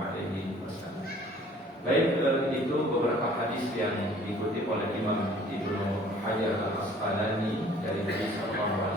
Baik, itu beberapa hadis yang dikutip oleh Imam Ibnu Hajar Al-Asqalani dari Nabi SAW.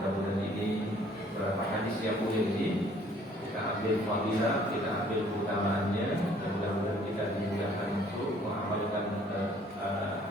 Mudah-mudahan ini beberapa hadis yang mulia ini kita ambil fadilah, kita ambil keutamaannya, dan mudah-mudahan kita dimudahkan untuk mengamalkan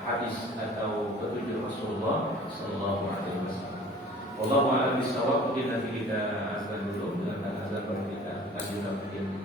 hadis atau petunjuk Rasulullah Sallallahu Alaihi Wasallam. Wallahu a'lam bishawab. Mungkin nanti kita azan dulu, dengan azan baru kita lanjutkan mungkin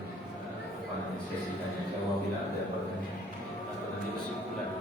sesi tanya jawab bila ada pertanyaan atau nanti kesimpulan.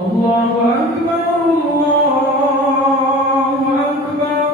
Allahu Akbar, Allahu Akbar,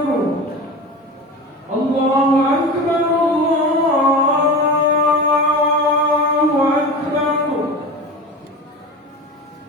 Allahu Akbar, Allahu Akbar.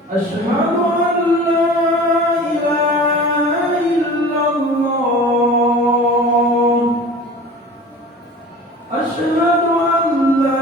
Asyhadu an la ilaha illallah, asyhadu an la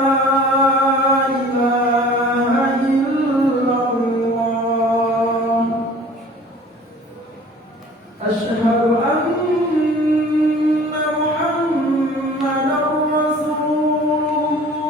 أشهد أن محمدا رسول الله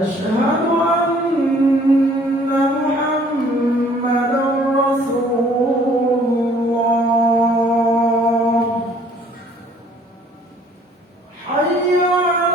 أشهد أن محمدا رسول الله حي على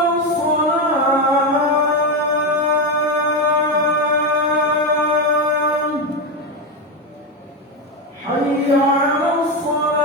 حي على الصلاة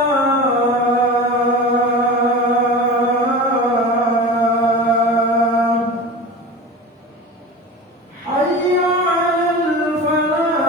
حي على الفلاح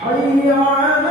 حي على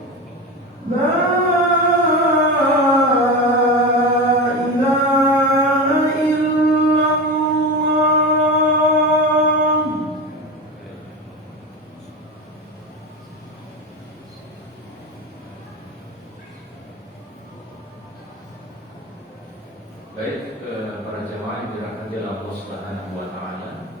Baik, para jemaah yang dirahmati Allah Subhanahu wa Ta'ala,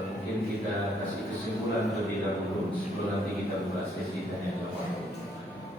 mungkin kita kasih kesimpulan terlebih dahulu sebelum nanti kita buka sesi tanya jawab.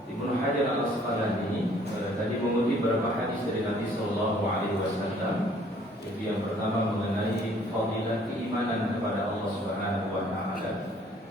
Ibnu Hajar Al-Asqalani tadi mengutip beberapa hadis dari Nabi Sallallahu Alaihi Wasallam. Jadi yang pertama mengenai fadilah keimanan kepada Allah Subhanahu wa Ta'ala.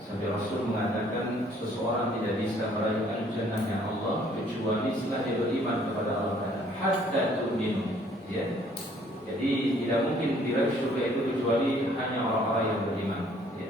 Sampai Rasul mengatakan seseorang tidak bisa meraih al-jannahnya Allah kecuali setelah dia beriman kepada Allah Ta'ala. Hatta tu'minu. Ya. Jadi tidak mungkin diraih surga itu kecuali hanya orang-orang yang beriman. Ya.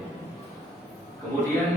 Kemudian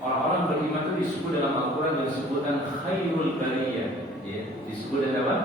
orang-orang beriman itu disebut dalam Al-Quran dengan sebutan khairul bariyah. Ya. Disebut dengan apa?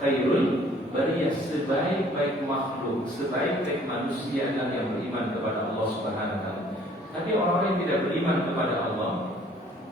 Khairul bariyah, sebaik-baik makhluk, sebaik-baik manusia yang beriman kepada Allah Subhanahu wa Ta'ala. Tapi orang-orang yang tidak beriman kepada Allah,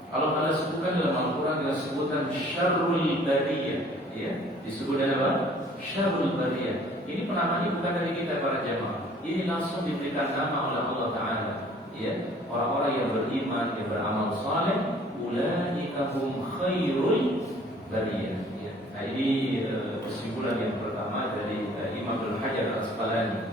Allah Ta'ala sebutkan dalam Al-Quran dengan sebutan syarrul bariyah. Ya. Disebut dengan apa? Syarrul bariyah. Ini penamaan ini bukan dari kita para jamaah. Ini langsung diberikan nama oleh Allah Ta'ala. Ya, orang-orang yang beriman, yang beramal saleh, ulaika hum khairul bariyah. Ya. Nah, ini kesimpulan yang pertama dari Imam Ibnu Hajar Al-Asqalani.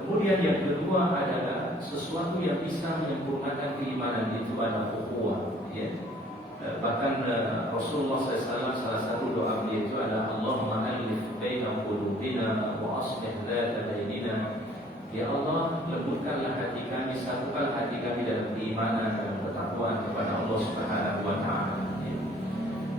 Kemudian yang kedua adalah sesuatu yang bisa menyempurnakan keimanan itu adalah ukhuwah. Ya. Bahkan Rasulullah SAW salah satu doa beliau itu adalah Allahumma alif baina qulubina wa aslih dzata bainina. Ya Allah, lembutkanlah hati kami, satukan hati kami dalam keimanan dan ketakwaan kepada Allah Subhanahu wa taala.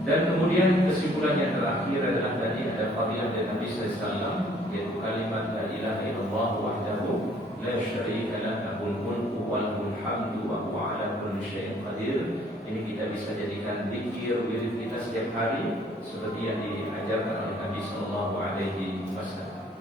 Dan kemudian kesimpulan yang terakhir adalah tadi ada fadilah dari Nabi sallallahu alaihi wasallam, yaitu kalimat la ilaha illallah wahdahu la syarika lahu lahul mulku wa lahul hamdu wa huwa ala kulli syai'in qadir. Ini kita bisa jadikan zikir wirid kita setiap hari seperti yang diajarkan oleh Nabi sallallahu alaihi wasallam.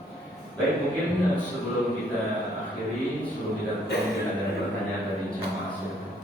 Baik, mungkin sebelum kita akhiri, sebelum kita tutup, ada pertanyaan dari jemaah sekalian.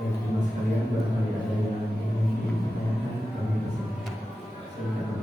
Baik, jemaah sekalian, barangkali ada yang ingin ditanyakan, kami persilakan. Silakan.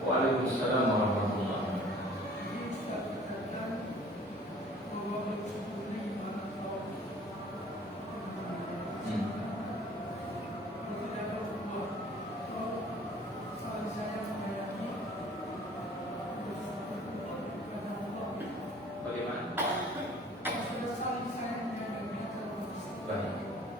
Waalaikumsalam warahmatullahi wabarakatuh.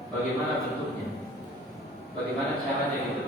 Bagaimana bentuknya? Bagaimana caranya itu?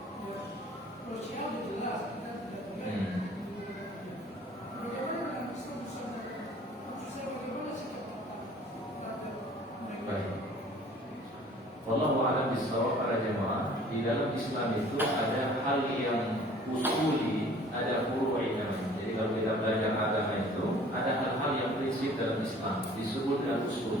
Wallahu a'lam bishawab. Para jemaah, di dalam Islam itu ada hal yang usuli, ada furu'i namanya. Jadi kalau kita belajar agama itu ada hal-hal yang prinsip dalam Islam disebut dengan usul.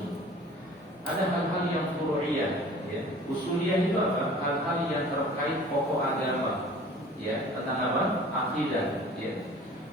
Ada hal-hal yang furu'iyah, ya. Usuliyah itu apa? Hal-hal yang terkait pokok agama, ya, tentang apa? Akidah, ya.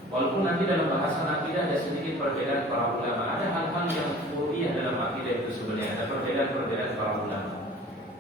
Walaupun nanti dalam bahasan akidah ada sedikit perbedaan para ulama. Ada hal-hal yang furu'iyah dalam akidah itu sebenarnya ada perbedaan para ulama.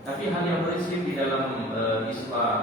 Tapi hal yang prinsip di dalam Islam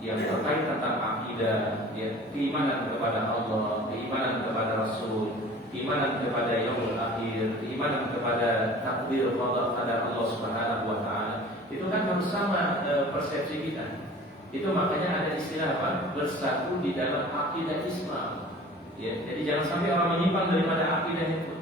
yang terkait tentang akidah, ya, keimanan kepada Allah, keimanan kepada Rasul, keimanan kepada yaumul akhir, keimanan kepada takdir qada qadar Allah Subhanahu wa taala, itu kan harus sama persepsi kita. Itu makanya ada istilah apa? Bersatu di dalam akidah Islam. Ya, jadi jangan sampai orang menyimpang daripada akidah itu.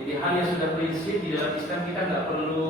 Jadi hal yang sudah prinsip di dalam Islam kita nggak perlu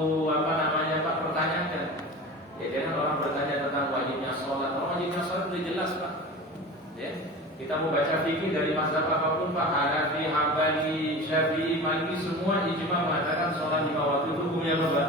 Pak pertanyakan. Ya, jangan orang bertanya tentang wajibnya sholat. Kalau wajibnya sholat sudah jelas Pak. Ya, kita mau baca fikih dari mazhab apapun Pak, Hanafi, Hambali, Syafi'i, Maliki, semua ijma mengatakan sholat 5 waktu itu hukumnya apa?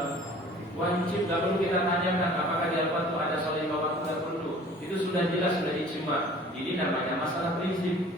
Wajib. Nggak perlu kita tanyakan apakah di Al-Quran itu ada sholat 5 waktu, nggak perlu. Itu sudah jelas, sudah ijma. Ini namanya masalah prinsip,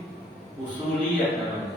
usuliyah namanya.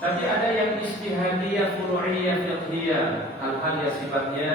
Tapi ada yang istihadiyah, furu'iyah, fiqhiyah, hal-hal yang sifatnya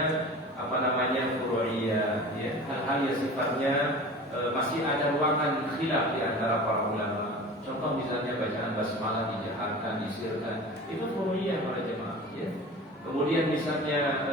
furu'iyah, ya, hal-hal yang sifatnya masih ada ruangan khilaf di antara para ulama. Contoh misalnya bacaan basmalah dijaharkan, disirkan, itu furu'iyah para jemaah, ya. Kemudian misalnya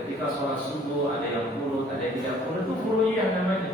ketika sholat subuh ada yang qunut, ada yang tidak qunut, itu furu'iyah namanya.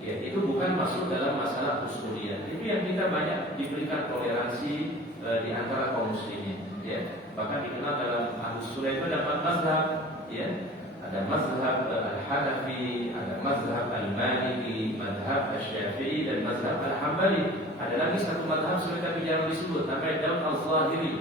Ya, itu bukan masuk dalam masalah usuliyah. Itu yang kita banyak diberikan toleransi di antara kaum muslimin, ya. Bahkan dikenal dalam Ahlus Sunnah itu ada 4 mazhab, ya. Ada mazhab Al-Hanafi, ada mazhab Al-Maliki, mazhab Asy-Syafi'i, dan mazhab Al-Hambali. Ada lagi satu mazhab sudah jarang disebut, namanya Daud Al-Zahiri.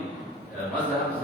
Mazhab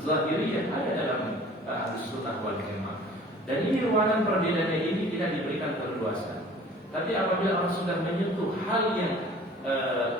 Zahiriyah ada dalam Ahlus Sunnah wal Jamaah. Dan ini ruangan perbedaannya ini tidak diberikan keleluasan. Tapi apabila orang sudah menyentuh hal yang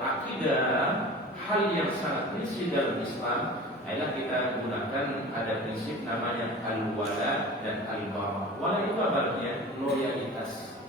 akidah, hal yang sangat prinsip dalam Islam, adalah kita gunakan ada prinsip namanya al-wala dan al-bara. Wala itu artinya loyalitas.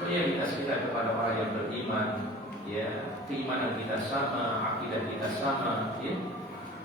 Loyalitas kita kepada orang yang beriman, ya, keimanan kita sama, akidah kita sama, ya.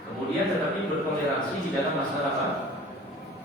Kemudian tetapi bertoleransi di dalam masalah apa?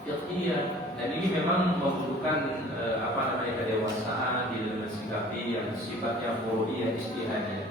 Fiqhiyah. Dan ini memang membutuhkan kedewasaan di dalam sikapi yang sifatnya furu'iyah, istihadiyah.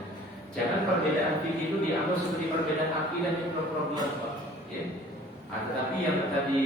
Jangan perbedaan fikih itu dianggap seperti perbedaan akidah yang problem, Pak. Ya. Tetapi yang tadi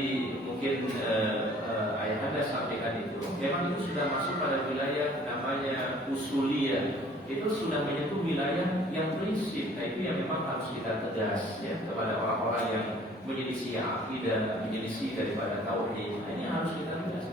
mungkin Ayahanda sampaikan itu, memang itu sudah masuk pada wilayah namanya usuliyah. Itu sudah menyentuh wilayah yang prinsip. Nah itu yang memang kita tegas ya kepada orang-orang yang menyelisih akidah, menyelisih daripada tauhid. Ini harus kita tegas.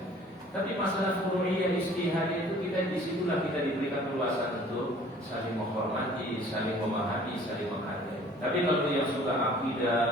Tapi masalah furu'iyah ijtihadiyah itu disitulah kita diberikan keluasan untuk saling menghormati, saling memahami, saling menghargai. Tapi kalau yang sudah akidah,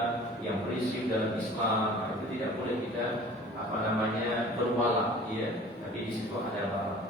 yang prinsip dalam Islam, itu tidak boleh kita berwala, ya. Tapi di situ ada balak.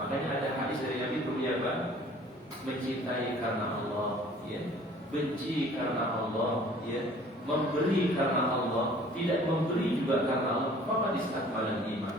Makanya ada hadis dari Nabi berupa mencintai karena Allah, ya. Benci karena Allah, ya. Memberi karena Allah, tidak memberi juga karena Allah. Apa istakbalan iman?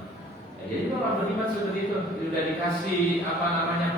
Jadi orang beriman seperti itu sudah dikasih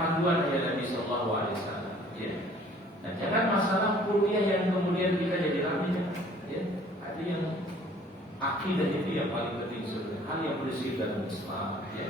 panduan oleh Nabi Sallallahu Alaihi Wasallam. Ya. Nah, jangan masalah kuliah yang kemudian kita jadi ramai. Ya. Ada yang akidah itu yang paling penting sebenarnya. Hal yang bersih dalam Islam. Ya.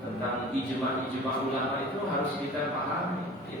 Tentang ijma ulama itu harus kita pahami. Ya.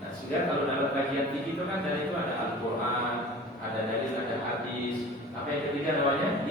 Nah, sehingga kalau dalam kajian tinggi itu kan dari itu ada Al-Quran, ada dalil, ada hadis. Apa yang ketiga namanya?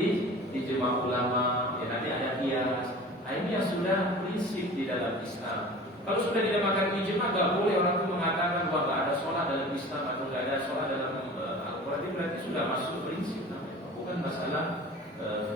Ijma ulama. Ya, nanti ada kias. Nah, ini yang sudah prinsip di dalam Islam. Kalau sudah dinamakan ijma, nggak boleh orang itu mengatakan bahwa nggak ada sholat dalam Islam atau nggak ada sholat dalam Al-Quran. Berarti sudah masuk prinsip, bukan masalah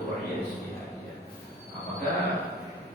furu'iyah ijtihadiyah. Nah, maka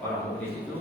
orang mukmin itu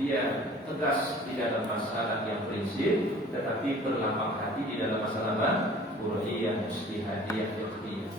dia tegas di dalam masalah yang prinsip, tetapi berlapang hati di dalam masalah furu'iyah ijtihadiyah fiqhiyah.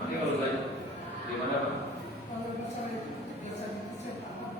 Makanya kalau belajar gimana Pak? Kalau masalah itu biasa saya paham.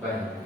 Baik.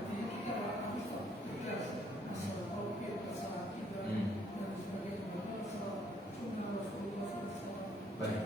Baik.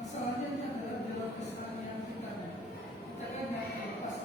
Masalahnya ini adalah dalam kesalahan kita. Kita kan tidak terlepas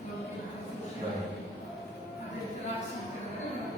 dalam kehidupan sosial. Ada interaksi kadang-kadang.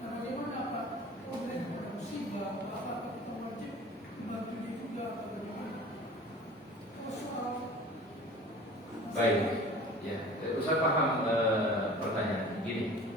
Nah, bagaimana Pak? Problem musibah, apa kita wajib membantu dia juga atau bagaimana? Soal Baik. Ya, Ustaz paham pertanyaan. Gini.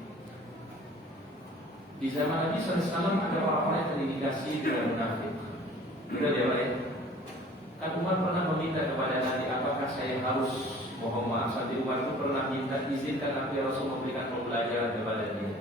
Di zaman Nabi SAW ada orang-orang yang terindikasi dengan munafik. Sudah dia ya. Kan Umar pernah meminta kepada Nabi, apakah saya harus mohon maaf? Sampai Umar itu pernah minta izinkan Nabi Rasul memberikan pembelajaran kepada dia.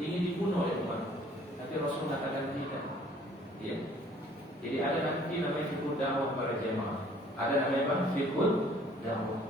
Ingin dibunuh oleh Umar, tapi Rasul katakan tidak. Ya. Jadi ada nanti namanya fikul dakwah para jemaah. Ada namanya fikul dakwah.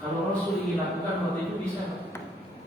Kalau Rasul ingin lakukan waktu itu bisa.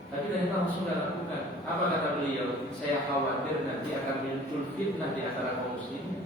Tapi ternyata Rasul tidak lakukan. Apa kata beliau? Saya khawatir nanti akan muncul fitnah di antara kaum muslimin.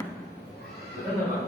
Benar nggak Pak?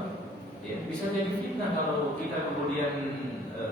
Ya, bisa jadi fitnah kalau kita kemudian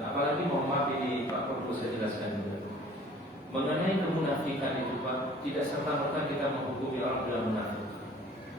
apalagi mohon maaf ini Pak perlu saya jelaskan juga. Mengenai kemunafikan itu Pak, tidak serta-merta kita menghukumi orang dalam munafik.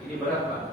Ini berat Pak.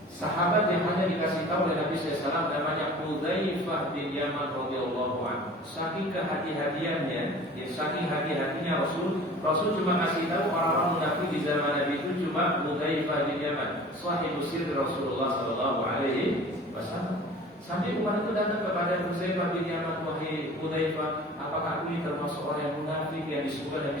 Sahabat yang hanya dikasih tahu oleh Nabi SAW namanya Hudzaifah bin Yaman radhiyallahu anhu. Saking kehati-hatiannya, ya saking hati-hatinya Rasul cuma kasih tahu orang-orang munafik di zaman Nabi itu cuma Hudzaifah bin Yaman, sahibu sirri Rasulullah sallallahu alaihi wasallam. Sampai Umar itu datang kepada Hudzaifah bin Yaman, wahai Hudzaifah, apakah aku ini termasuk orang yang munafik yang disebutkan Nabi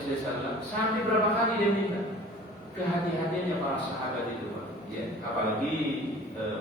SAW? Sampai berapa kali dia minta? Kehati-hatiannya para sahabat itu Pak. Ya, apalagi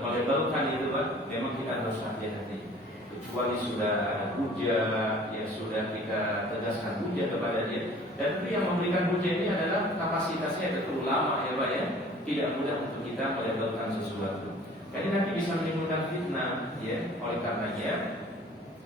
melebalkan itu Pak, memang kita harus hati-hati. Kecuali sudah ada hujah, ya sudah kita tegaskan hujah kepada dia. Dan itu yang memberikan hujah ini adalah kapasitasnya itu ulama ya Pak ya. Tidak mudah untuk kita melebalkan sesuatu. Jadi nanti bisa menimbulkan fitnah, ya. Oleh karenanya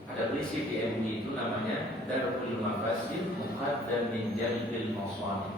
ada prinsip di MUI itu namanya darul mafasid muqaddam min jalbil masalih.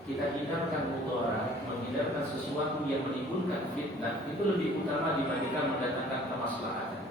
Kita hindarkan mudarat, menghindarkan sesuatu yang menimbulkan fitnah itu lebih utama dibandingkan mendatangkan kemaslahatan.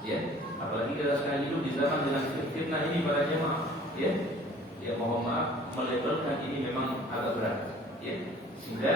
Ya, apalagi kita sekarang hidup di zaman dengan fitnah ini para jemaah, ya. Ya mohon maaf, melabelkan ini memang agak berat, ya. Sehingga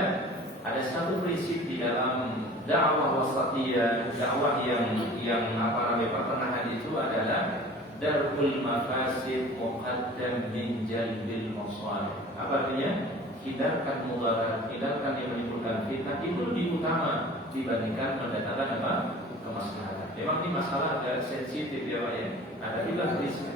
ada satu prinsip di dalam dakwah wasatiyah, dakwah yang pertengahan itu adalah darul mafasid muqaddam min jalbil masalih. Apa artinya? Hindarkan mudarat, hindarkan yang menimbulkan fitnah itu lebih utama dibandingkan mendatangkan kemaslahatan. Memang ini masalah agak sensitif ya Pak ya. Ada juga prinsip.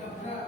agak berat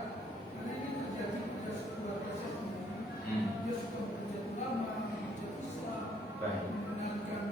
karena ini terjadi pada sebuah proses dia sudah belajar ulama, belajar Islam, mengenalkan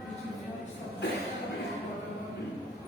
prinsip Islam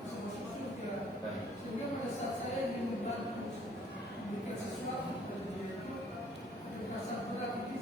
sama surga. Sehingga pada saat saya ingin membantu memberikan sesuatu kepada dia itu ada rasa berat ini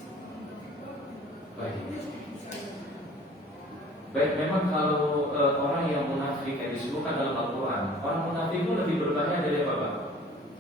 Baik, memang kalau orang yang munafik yang disebutkan dalam Al-Quran, orang munafik itu lebih berbahaya dari apa, Pak?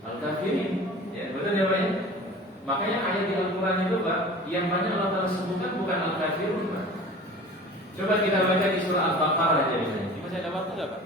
Al-kafirin, ya betul ya Pak ya? Makanya ayat di Al-Quran itu Pak, yang banyak Allah Ta'ala sebutkan bukan Al-kafirun Pak. Coba kita baca di surah Al-Baqarah aja misalnya. Masih ada waktu nggak Pak?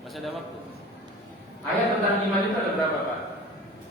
Masih ada waktu. Ayat tentang iman itu ada berapa Pak?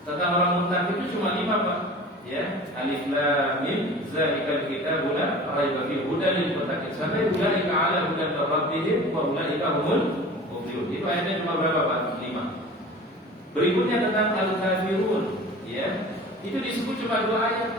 Tentang orang munafik itu cuma 5 Pak. Ya, alif lam mim zalikal kitabul la raiba fihi hudan lil muttaqin. Sampai ulaika ala hudan min rabbihim wa ulaika humul muflihun. Itu ayatnya cuma berapa Pak? 5. Berikutnya tentang al-kafirun, ya. Itu disebut cuma 2 ayat.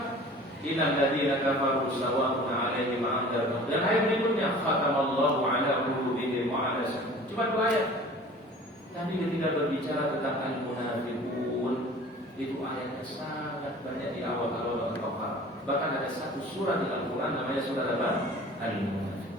Innal ladzina kafaru sawa'un 'alaihim a'anzarhum. Dan ayat berikutnya khatamallahu 'ala qulubihim wa 'ala sam'ihim. Cuma 2 ayat. Tapi ketika berbicara tentang al-munafiqun, itu ayatnya sangat banyak di awal-awal Al-Baqarah. Bahkan ada satu surah di Al-Quran namanya surah apa? Al-Munafiqun.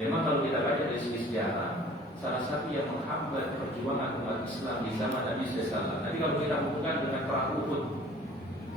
Memang kalau kita baca dari segi sejarah, salah satu yang menghambat perjuangan umat Islam di zaman Nabi SAW. Tapi kalau kita hubungkan dengan perang Uhud,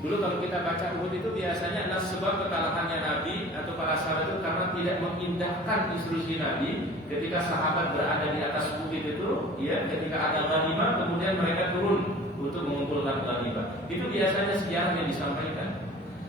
dulu kalau kita baca Uhud itu biasanya adalah sebab kekalahannya Nabi atau para sahabat itu karena tidak mengindahkan instruksi Nabi ketika sahabat berada di atas bukit itu, ya, ketika ada ghanimah kemudian mereka turun untuk mengumpulkan ghanimah. Itu biasanya sejarah yang disampaikan.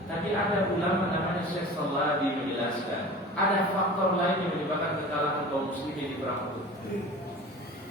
Tapi ada ulama namanya Syekh Salabi menjelaskan ada faktor lain yang menyebabkan kekalahan kaum muslimin di perang Uhud.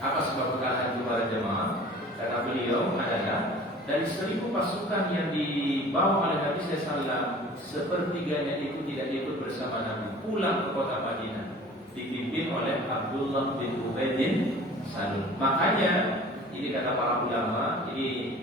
Apa sebab kekalahan itu para jemaah? Kata beliau adalah dari 1000 pasukan yang dibawa oleh Nabi SAW, sepertiganya itu tidak ikut bersama Nabi pulang ke kota Madinah, dipimpin oleh Abdullah bin Ubay bin Salul. Makanya ini kata para ulama, ini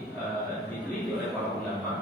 diteliti oleh para ulama.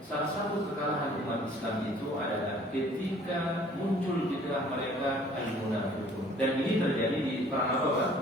Salah satu kekalahan umat Islam itu adalah ketika muncul di tengah mereka al-munafiqun. Dan ini terjadi di perang apa Pak?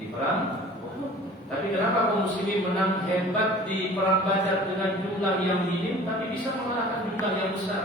Di perang Uhud. Tapi kenapa kaum muslimin menang hebat di perang Badar dengan jumlah yang minim, tapi bisa mengalahkan jumlah yang besar?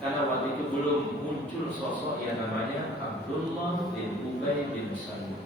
Karena waktu itu belum muncul sosok yang namanya Abdullah bin Ubay bin Salul.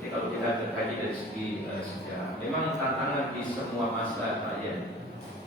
Jadi kalau kita kaji dari segi sejarah, memang tantangan di semua masa Pak ya.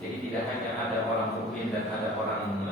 Jadi tidak hanya ada orang mukmin dan ada orang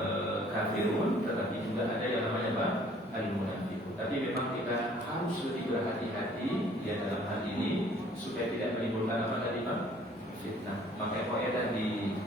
kafirun, tetapi juga ada yang namanya Pak al-munafiqun. Tapi memang kita harus lebih berhati-hati ya dalam hal ini supaya tidak menimbulkan apa tadi Pak? Fitnah. Maka kaidah di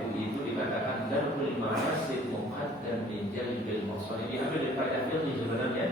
MUI itu dikatakan darul ma'asid muqaddam min jalbil maqsad. Ini ambil dari kaidah fikih sebenarnya.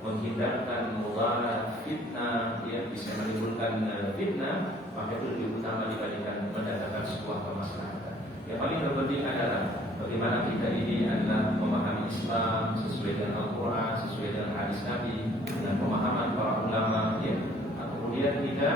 Menghindarkan mudarat fitnah yang bisa menimbulkan fitnah, maka itu lebih utama dibandingkan mendatangkan sebuah kemaslahatan. Yang paling terpenting adalah bagaimana kita ini adalah memahami Islam sesuai dengan Al-Quran, sesuai dengan hadis Nabi, dengan pemahaman para ulama, ya. Kemudian kita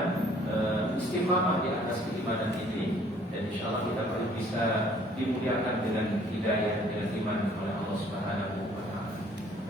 istiqamah di atas keimanan ini, dan insya Allah kita paling bisa dimuliakan dengan hidayah, dengan iman oleh Allah Subhanahu.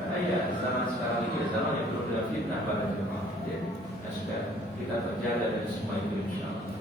Karena ya zaman sekarang ini zaman yang penuh dengan fitnah pada jemaah, ya. Dan supaya kita terjaga dari semua itu insyaallah.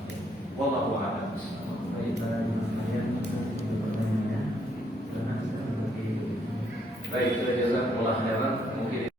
Wallahu a'lam. Baik, para jemaah sekalian, untuk pertanyaannya, silakan sekarang bagi. Baik,